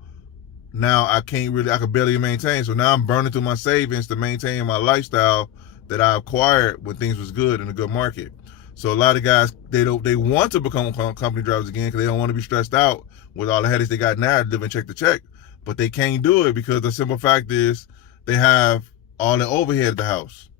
now I could barely maintain. So now I'm burning through my savings to maintain my lifestyle that I acquired when things was good in a good market. So a lot of guys, they want to become company drivers again because they don't want to be stressed out with all the headaches they got now living check to check, but they can't do it because the simple fact is they have all the overhead at the house,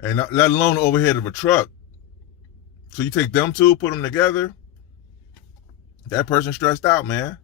and let alone the overhead of a truck. So you take them two, put them together, that person's stressed out, man.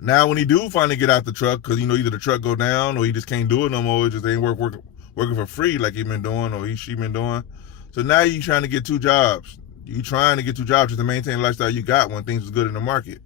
Now when he do finally get out the truck, because either the truck go down or he just can't do it no more, just ain't working for free like he been doing or she been doing. So now you trying to get 2 jobs. You trying to get 2 jobs just to maintain the lifestyle you got when things was good in the market.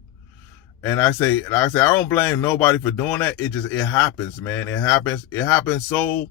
And I say I don't blame nobody for doing that. It happens, man. It happens so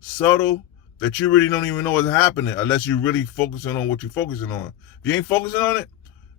subtle that you really don't even know what's happening unless you're really focusing on what you're focusing on. If you ain't focusing on it,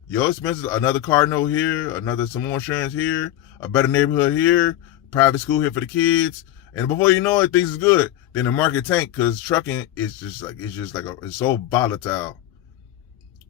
your expenses, another car note here, some more insurance here, a better neighborhood here, private school here for the kids, and before you know it, things is good. Then the market tank because trucking is it's so volatile.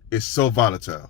It's so volatile.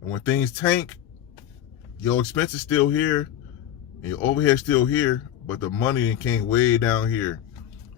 And when things tank, your expenses still here, and your overhead still here, but the money came way down here.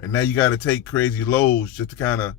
And now you got to take crazy loads just to kind of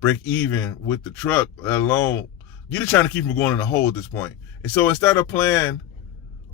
break even with the truck, let alone, you're just trying to keep them going in a hole at this point. And so instead of playing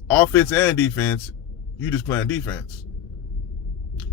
offense and defense, You just playing defense.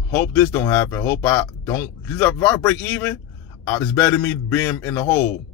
Hope this don't happen. Hope I don't. If I break even, it's better than me being in the hole.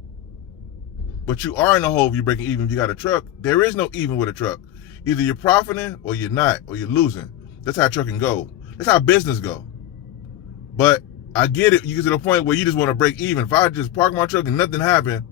But you are in the hole if you're breaking even if you got a truck. There is no even with a truck. Either you're profiting or you're not, or you're losing. That's how trucking go. That's how business go. But I get it. You get to the point where you just want to break even. If I just park my truck and nothing happened,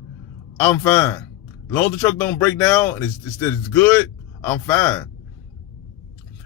I'm fine. As long as the truck don't break down and it's good, I'm fine.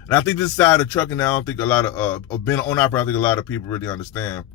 And I think this side of trucking now, I don't think a lot of being an owner operator, I think a lot of people really understand.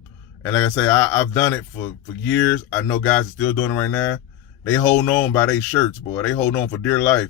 And like I say, I've done it for years. I know guys are still doing it right now. They hold on by their shirts, boy. They hold on for dear life.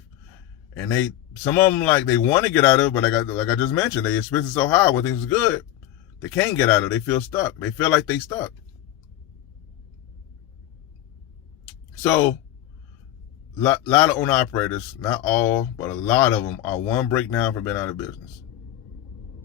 And some of them, like, they want to get out of it, but like I just mentioned, their expenses so high when things are good, they can't get out of it. They feel stuck. They feel like they stuck. So, lot of owner operators, not all, but a lot of them are one breakdown from being out of business.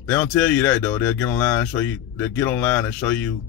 They don't tell you that though. They'll get online and show you. They'll get online and show you.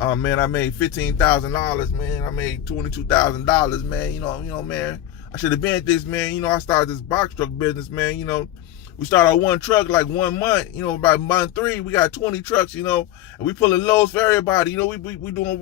Oh man, I made $15,000, man. I made $22,000, man. You know, man. I should have been at this, man. You know, I started this box truck business, man. You know, we started our one truck like 1 month. You know, by month 3, we got 20 trucks. You know, and we pulling loads for everybody. You know, we're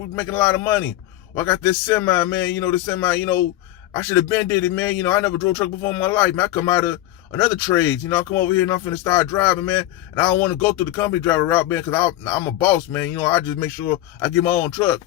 making a lot of money. Well, I got this semi, man. You know, the semi. You know, I should have been did it, man. You know, I never drove a truck before in my life, man. I come out of another trade. You know, I come over here and I'm finna start driving, man. And I don't want to go through the company driver route, man, because I'm a boss, man. You know, I just make sure I get my own truck.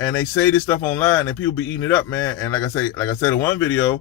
And they say this stuff online and people be eating it up, man. And like I said in one video,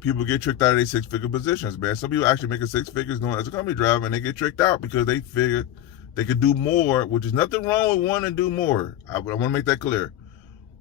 people get tricked out of their 6-figure positions, man. Some people actually making 6 figures doing as a company driver, and they get tricked out because they figure they could do more, which is nothing wrong with wanting to do more. I want to make that clear.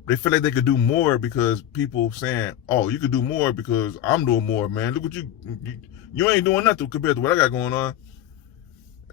They feel like they could do more because people saying, oh, you could do more because I'm doing more, man. Look what you ain't doing nothing compared to what I got going on.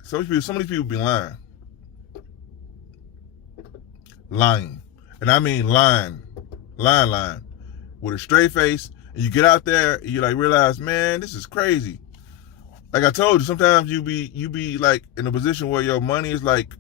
Some of these people be lying. Lying. And I mean lying with a straight face. And you get out there and you like realize, man, this is crazy. Like I told you, sometimes you be like in a position where your money is like,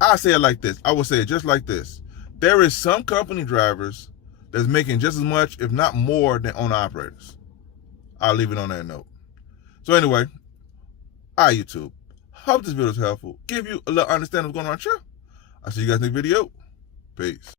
I say it like this. I will say it just like this. There is some company drivers that's making just as much, if not more, than owner operators. I'll leave it on that note. So anyway, hi YouTube. Hope this video is helpful. Give you a little understanding of what's going on here. I'll see you guys in the next video. Peace.